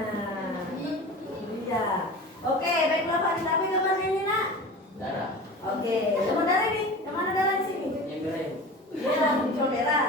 Iya. Oke, baiklah Pak. Tapi gambarnya ini nak. Darah. Oke, gambar darah ini. Yang mana darah di sini? Yang merah. Merah, hijau merah.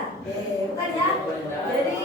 Bukan ya? Jadi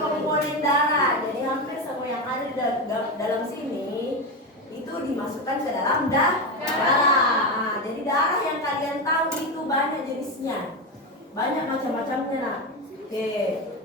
komponen darah. Jadi hampir semua yang ada di dalam sini itu dimasukkan ke dalam darah. Nah, jadi darah yang kalian tahu itu banyak jenisnya, banyak macam-macamnya nak. Oke,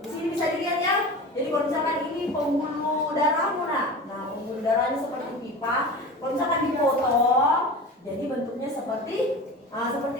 di sini bisa dilihat ya. Jadi kalau misalkan ini pembuluh darahmu nak, nah pembuluh darahnya seperti pipa. Kalau misalkan dipotong, jadi bentuknya seperti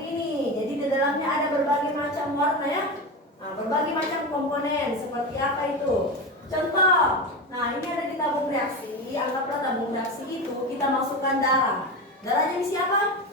ini. Jadi di dalamnya ada berbagai macam warna ya. Nah, berbagai macam komponen seperti apa itu? Contoh, nah ini ada di tabung reaksi. Anggaplah tabung reaksi itu kita masukkan darah. Darahnya isi apa?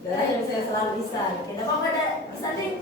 Darahnya bisa selalu Isan. Kenapa nggak ada Isan nih?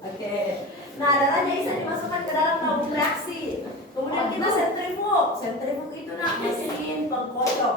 Oke. Nah darahnya Isan dimasukkan ke dalam tabung reaksi. Kemudian kita sentrifug. Sentrifug itu nak mesin pengkocok.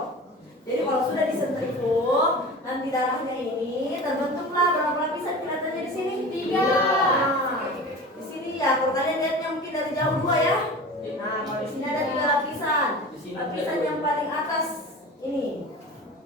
Jadi kalau sudah disentrifug, nanti darahnya ini terbentuklah berapa lapisan kelihatannya di sini? 3. Nah, di sini ya, kalau kalian lihatnya mungkin dari jauh 2 ya. Nah, kalau di sini ada 3 lapisan. Lapisan yang paling atas ini.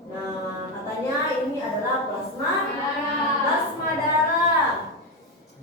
Nah, katanya ini adalah plasma darah.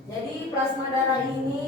Jadi plasma darah ini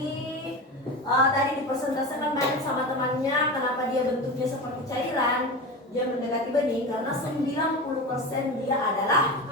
tadi dipresentasikan banyak sama temannya. Kenapa dia bentuknya seperti cairan? Dia mendekati bening karena 90% dia adalah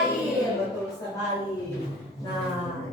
air. Betul sekali. Nah,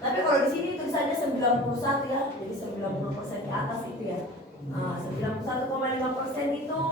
tapi kalau di sini tulisannya 91 ya. Jadi 90% di atas itu ya. Nah, 91,5% itu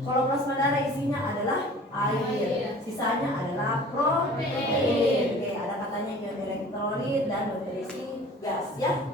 kalau plasma darah isinya adalah air. Sisanya adalah protein. Oke, ada katanya ion elektrolit dan berisi gas ya.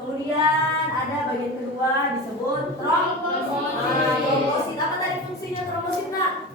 Kemudian ada bagian kedua disebut trombosit. Apa tadi fungsinya trombosit nak?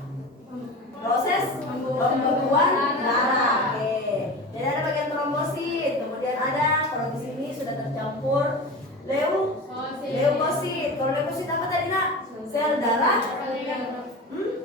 Proses pembuatan darah. Oke. Jadi ada bagian trombosit. Kemudian ada kalau di sini sudah tercampur leukosit. Kalau leukosit apa tadi nak? Sel darah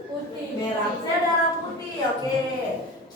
Putih. merah. Sel darah putih. Oke.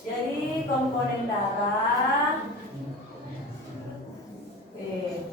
Jadi komponen darah. Oke.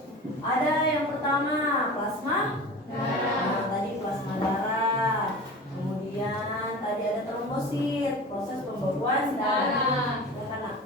Ada yang pertama plasma darah. Nah, tadi plasma darah. Kemudian tadi ada trombosit, proses pembekuan darah. Ya kan, Nak?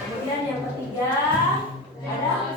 Kemudian yang ketiga ada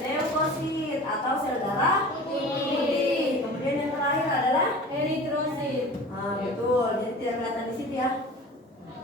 leukosit atau sel darah putih. Kemudian yang terakhir adalah Eritrosit. nah, betul. Jadi tidak kelihatan di sini ya.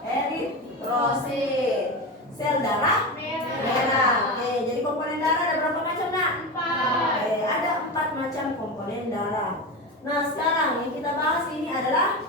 Eritrosit. Sel darah merah. Oke, jadi komponen darah ada berapa macam nak? 4. Oke, ada 4 macam komponen darah. Nah sekarang yang kita bahas ini adalah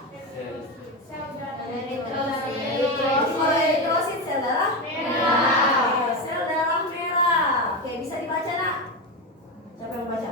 kalau eritrosit sel darah merah. Sel darah merah. Oke, bisa dibaca nak? Siapa yang membaca?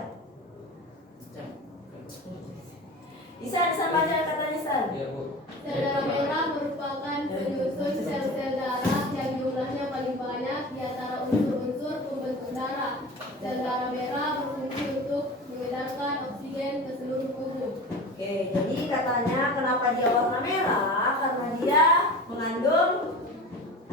Bisa baca katanya San? Iya bu. Sel darah merah merupakan penyusun sel-sel darah yang jumlahnya paling banyak di antara unsur-unsur pembentuk darah. Sel darah merah berfungsi untuk mengedarkan oksigen ke seluruh tubuh. Oke, jadi katanya kenapa dia warna merah? Karena dia mengandung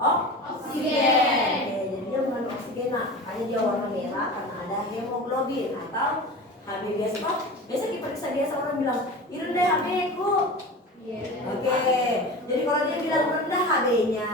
oksigen. Oke, jadi dia mengandung oksigen. Nah, makanya dia warna merah karena ada hemoglobin atau HB biasa. Biasa diperiksa biasa orang bilang, "Irun deh HB ku." Oke, jadi kalau dia bilang rendah HB-nya,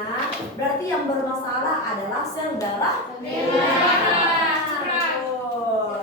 berarti yang bermasalah adalah sel darah merah. Betul.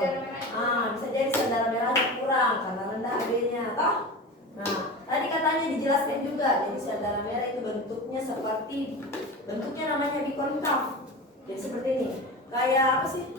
Bisa terjadi sel darah merahnya kurang karena rendah AB-nya, toh? Nah, tadi katanya dijelaskan juga, jadi sel darah merah itu bentuknya namanya bikonkav. Jadi seperti ini. Kayak apa sih?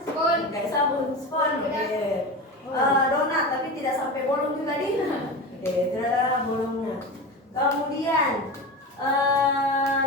Spoon. Kayak sabun, spon. Oke. Donat tapi tidak sampai bolong juga nih. Oke, tidak ada bolongnya. Kemudian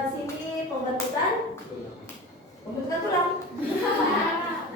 di sini pembentukan tulang.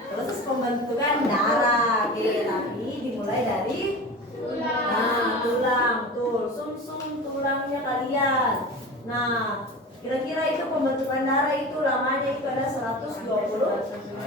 Proses pembentukan darah. Oke, tapi dimulai dari tulang. Betul. Sum-sum tulangnya kalian. Nah, kira-kira itu pembentukan darah itu lamanya itu ada 120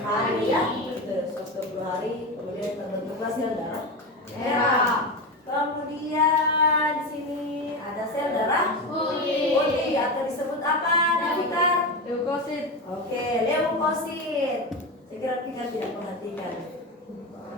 hari ya. Itu 120 hari kemudian terbentuklah sel darah merah. Kemudian di sini ada sel darah putih atau disebut apa, Nafikar? Leukosit. Oke, leukosit. Saya kira Fikar tidak perhatikan.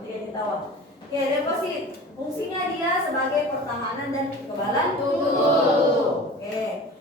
Dia ditawa. Oke, leukosit. Fungsinya dia sebagai pertahanan dan kekebalan tubuh. Oke.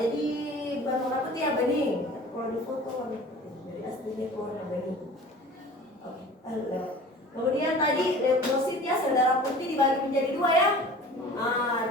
Jadi berwarna putih ya, bening. Kalau di foto warna putih. Jadi aslinya warna bening. Oke. Kemudian tadi leukosit ya, sel darah putih dibagi menjadi dua ya.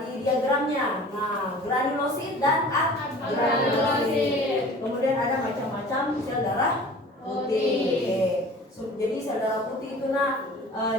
Di diagramnya. Nah, granulosit dan agranulosit. Kemudian ada macam-macam sel darah putih. Jadi sel darah putih itu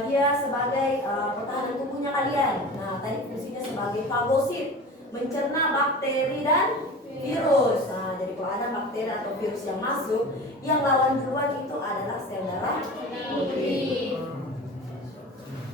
dia sebagai pertahanan tubuhnya kalian. Nah, tadi fungsinya sebagai fagosit, mencerna bakteri dan virus. Nah, jadi kalau ada bakteri atau virus yang masuk, yang lawan duluan itu adalah sel darah putih.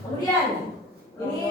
Kemudian ini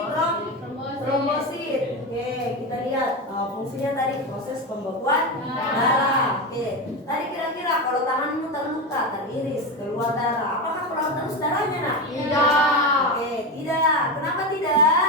trombosit. Oke, kita lihat fungsinya tadi proses pembekuan darah. Oke, tadi kira-kira kalau tanganmu terluka, teriris, keluar darah, apakah keluar terus darahnya, Nak? Tidak. Oke, tidak. Kenapa tidak?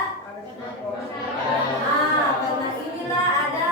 Karena inilah ada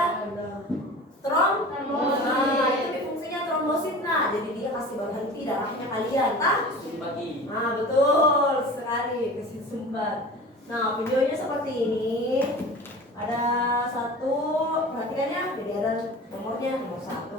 itu fungsinya trombosit. Nah, jadi dia kasih berhenti darahnya kalian, tah? Simpati. Betul sekali, kasih sumbat. Nah, videonya seperti ini. Ada satu, perhatikan ya. Jadi ada nomornya, nomor 1,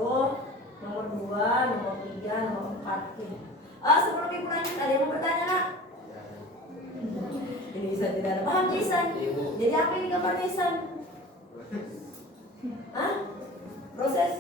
nomor 2, nomor 3, nomor 4. Sebelum ibu lanjut, ada yang mau bertanya, Nak? Ini Isan tidak ada paham, Isan. Jadi apa ini gambarnya, Isan? Proses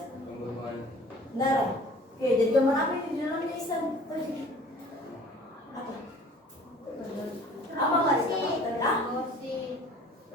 darah. Oke, jadi gambar apa ini di dalamnya, Isan? Apa nggak dikatakan?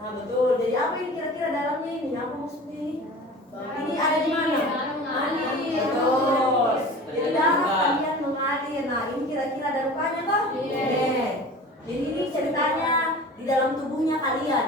Nah, betul. Jadi apa ini kira-kira dalamnya ini? Apa maksudnya ini? Ini ada di mana? Mengalir. Betul. Jadi darah kalian mengalir. Nah, ini kira-kira ada lukanya toh? Iya. Jadi ini ceritanya di dalam tubuhnya kalian.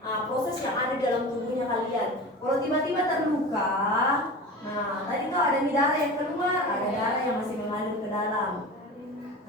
Proses yang ada di dalam tubuhnya kalian. Kalau tiba-tiba terluka, nah tadi tuh ada darah yang keluar, ada darah yang masih mengalir ke dalam.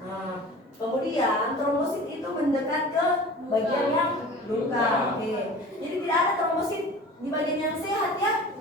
Nah, kemudian trombosit itu mendekat ke bagian yang luka. Oke. Jadi tidak ada trombosit di bagian yang sehat ya.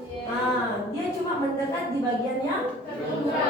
Dia cuma mendekat di bagian yang terluka.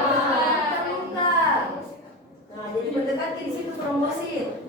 Nah, jadi mendekat di situ trombosit.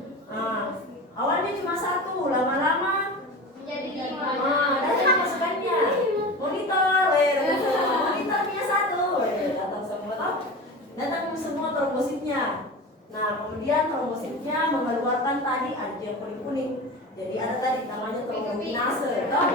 Awalnya cuma satu, lama-lama Jadi datang masukannya. Monitornya satu. Datang semua trombositnya. Nah, kemudian trombositnya mengeluarkan tadi ada yang kuning-kuning. Jadi ada tadi namanya trombokinase, toh?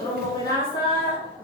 Trombokinase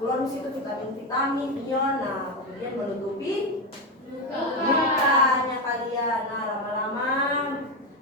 keluar di situ vitamin, ion. Nah, kemudian menutupi lukanya kalian. Nah, lama-lama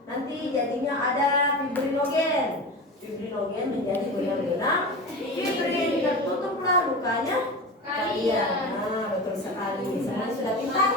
nanti jadinya ada fibrinogen. Fibrinogen menjadi benang-benang fibrin, tertutuplah lukanya kalian. Nah, betul sekali. Semuanya sudah pintar?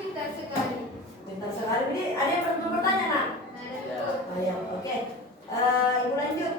pintar sekali. Pintar sekali. Jadi ada yang mau bertanya, Nak? Ya, oke. Ibu lanjut.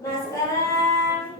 Nah, sekarang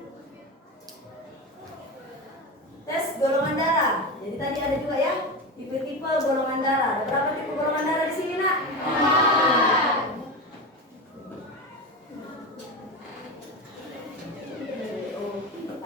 tes golongan darah. Jadi tadi ada juga ya tipe-tipe golongan darah. Ada berapa tipe golongan darah di sini, Nak?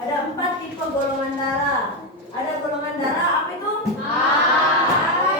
Ada 4 tipe golongan darah. Ada golongan darah apa itu? A,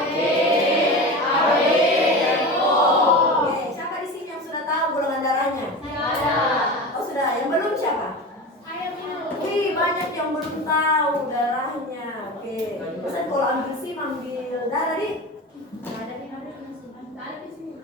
B, AB, dan O.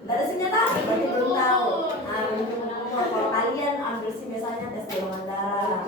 Nggak ada SIM-nya tak? Berarti belum tahu. Nah, belum umur. Kalau kalian ambil SIM biasanya tes golongan darah.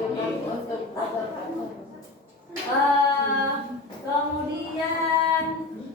Kemudian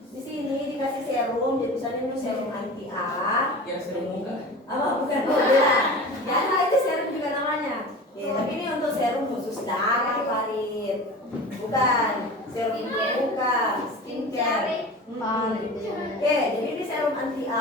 di sini dikasih serum, jadi misalnya ini serum anti A. Yang serum muka. Apa bukan beda? Ya, nah, itu serum juga namanya. Ya, tapi ini untuk serum khusus darah, Farid. Bukan serum untuk muka, skincare. Oke, jadi ini serum anti A.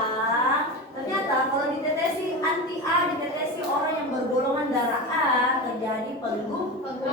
Ternyata kalau ditetesi anti A, ditetesi orang yang bergolongan darah A, terjadi penggumpalan.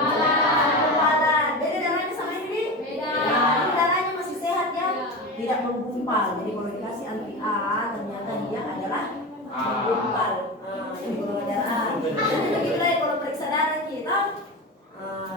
Beda darahnya sama ini? Beda. Nah, ini darahnya masih sehat ya, tidak menggumpal. Jadi kalau dikasih anti A, ternyata dia adalah menggumpal. Ini golongan darah A. Nanti begitu ya kalau periksa darah kita.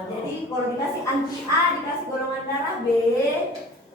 Jadi kalau dikasih anti A, dikasih golongan darah B,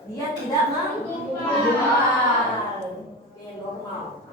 dia tidak menggumpal. Oke, normal.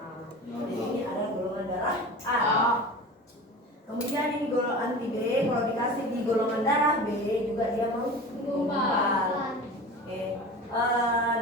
Jadi ini adalah golongan darah A. Kemudian ini golongan anti B, kalau dikasih di golongan darah B juga dia menggumpal. Oke,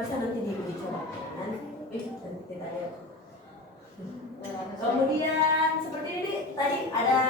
bisa nanti diuji coba. Nanti kita lihat. Kemudian seperti ini tadi ada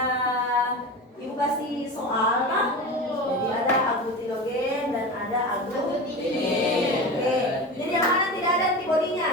ibu kasih soal, nah? Jadi ada aglutilogen dan ada aglutinin. Oke, jadi yang mana tidak ada antibodinya?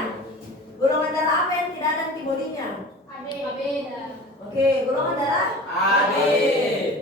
Golongan darah apa yang tidak ada antibodinya? Oke, golongan darah AB.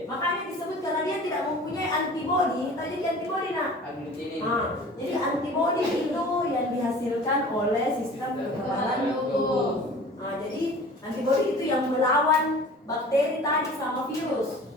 Makanya disebut karena dia tidak mempunyai antibodi, atau jadi antibodi nak. Aglutinin. Jadi antibodi itu yang dihasilkan oleh sistem kekebalan tubuh. Jadi antibodi itu yang melawan bakteri tadi sama virus.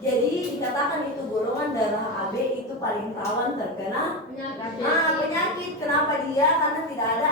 Jadi dikatakan itu golongan darah AB itu paling rawan terkena penyakit. Kenapa dia? Karena tidak ada tidak ada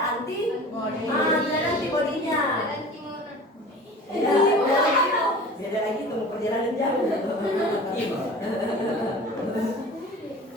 antibodinya. Beda lagi tuh perjalanan jauh.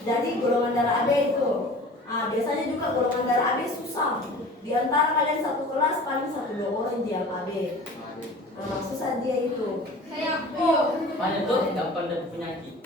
Jadi golongan darah AB itu, biasanya juga golongan darah AB susah. Di antara kalian satu kelas paling 1-2 orang yang AB. Susah dia itu. Banyak tuh gampang dan penyakit.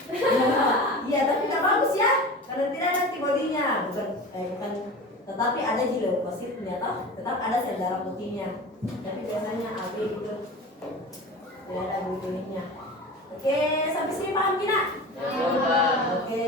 Iya, tapi nggak bagus ya, karena tidak ada antibodinya. Bukan, tetapi ada leukosit ternyata, tetap ada sel darah putihnya. Tapi biasanya AB itu tidak ada bunuhnya. Oke, sampai sini paham Kina? Oke,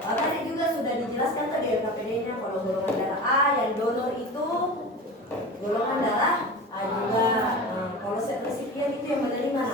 tadi juga sudah dijelaskan tadi LKPD-nya kalau golongan darah A yang donor itu golongan darah A juga. Kalau set resipien itu yang menerima.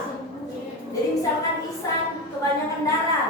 Jadi misalkan Ihsan kebanyakan darah.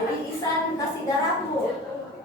Jadi Ihsan kasih darahku,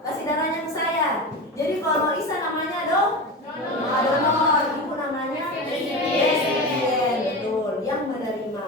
kasih darahnya ke saya. Jadi kalau Ihsan namanya donor, ibu namanya resipien, betul, yang menerima.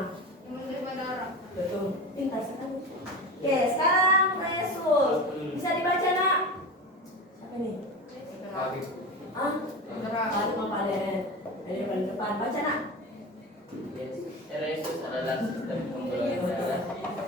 Betul, pintar sekali. Oke, sekarang Resul bisa dibaca nak? Siapa nih? Pak Paden. Dari paling depan, baca nak. Resus adalah sistem pembuluhan darah.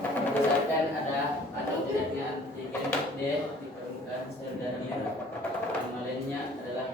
Berdasarkan ada atau tidaknya antigen D di permukaan sel darah. Yang lainnya adalah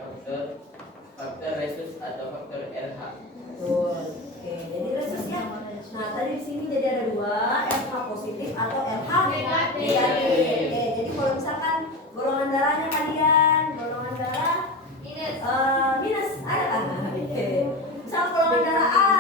faktor resus atau faktor RH. Betul. Oke, jadi resus ya. Nah, tadi di sini jadi ada 2, RH positif atau RH negatif. Oke, jadi kalau misalkan golongan darahnya kalian, golongan darah minus ada kan? Oke. Misal golongan darah A,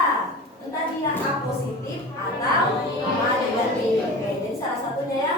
entah dia A positif atau A negatif. Oke, jadi salah satunya ya,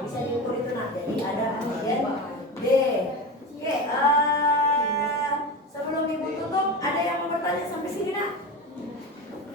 bisa diukur itu nah. Jadi ada antigen D. Oke, sebelum ibu tutup, ada yang mau bertanya sampai sini nak?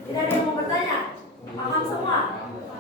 Tidak ada yang mau bertanya? Paham semua?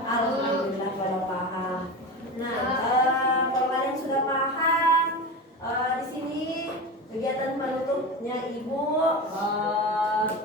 Alhamdulillah kalau paham. Nah, kalau kalian sudah paham, di sini kegiatan penutupnya ibu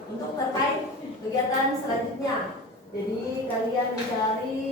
untuk terkait kegiatan selanjutnya. Jadi kalian mencari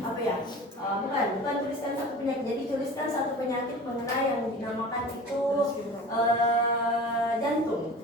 apa ya? Bukan tuliskan satu penyakit. Jadi tuliskan satu penyakit mengenai yang dinamakan itu jantung.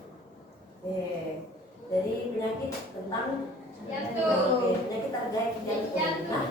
Jadi penyakit tentang jantung. Penyakit terkait jantung.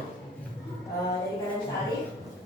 Jadi kalian cari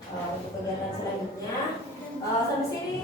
untuk kegiatan selanjutnya. Sampai sini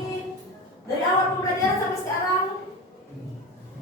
dari awal pembelajaran sampai sekarang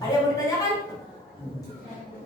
ada yang mau ditanyakan?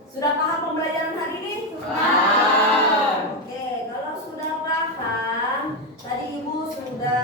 Sudah paham pembelajaran hari ini? Oke, kalau sudah paham, tadi ibu sudah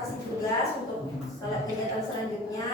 kasih tugas untuk kegiatan selanjutnya.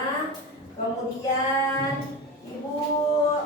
Kemudian Ibu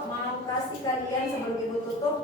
mau kasih kalian sebelum Ibu tutup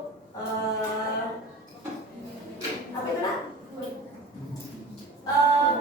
apa itu nak?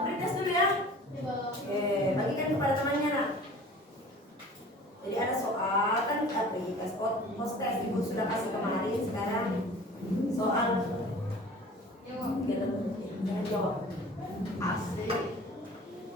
Pretest dulu ya. Oke, bagikan kepada temannya nak. Jadi ada soal kan post test Ibu sudah kasih kemarin, sekarang soal jangan jawab. Asik.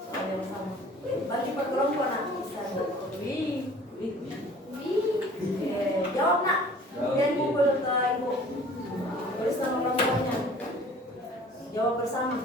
Soal yang sama. Bagi per kelompok nak bisa. Oke, jawab nak. Kemudian kumpul ke Ibu. Tulis nama kelompoknya. Jawab bersama.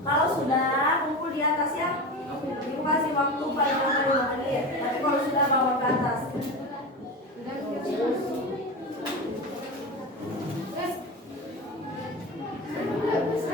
Kalau sudah kumpul di atas ya, Ibu kasih waktu paling lama 5 menit. Tapi kalau sudah bawa ke atas.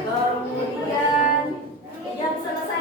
Kemudian jam selesai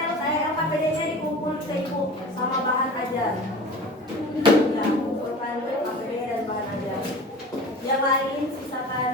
LKPD-nya dikumpul ke Ibu sama bahan ajar. Ya, kumpulkan LKPD dan bahan ajar. Yang lain sisakan,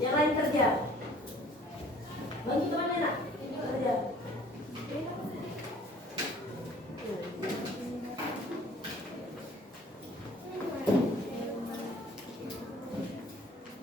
yang lain kerja. Bagi temannya nak, kerja.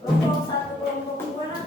Kelompok 1, kelompok 2 nak.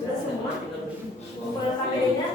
Sudah semua? Kumpul KPD-nya?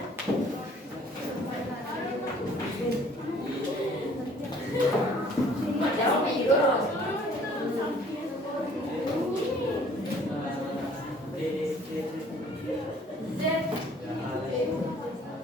Jawab dulu.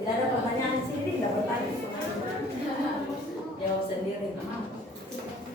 Tidak ada pertanyaan di sini, tidak bertanya. Jawab sendiri.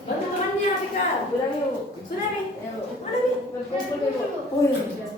Bantu temannya, Pika. Bilang yuk. Sudah nih. Mana nih? Berkumpul dulu. Oh iya. Sudah?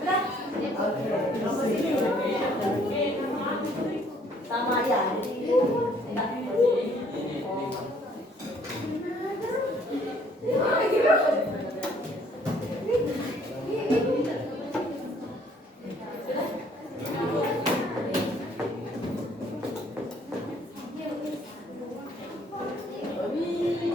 Sudah? Oke. Nomor sini. Sama ya.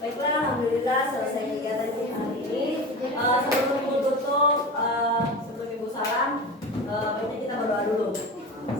Baiklah, alhamdulillah selesai kegiatan kita hari ini. Sebelum Ibu tutup, sebelum Ibu salam, baiknya kita berdoa dulu.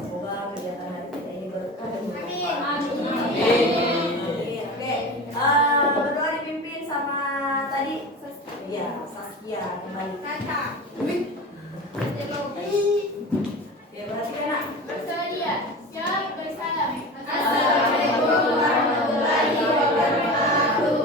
Semoga kegiatan hari kita ini berkah dan bermanfaat. Amin. Oke, berdoa dipimpin sama tadi, ya Saskia kembali. Ya perhatikan nak. Bersedia, siap bersalam. Assalamualaikum warahmatullahi wabarakatuh.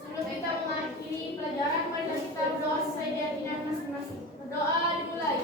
Sebelum kita mengakhiri pelajaran, mari kita berdoa sesuai keyakinan masing-masing. Berdoa dimulai.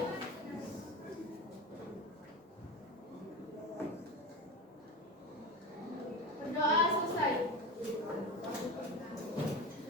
Berdoa selesai.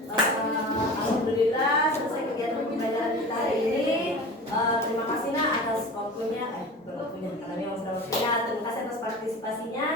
Alhamdulillah selesai kegiatan pembelajaran kita hari ini. Terima kasih nak atas waktunya, karena memang sudah waktunya. Terima kasih atas partisipasinya.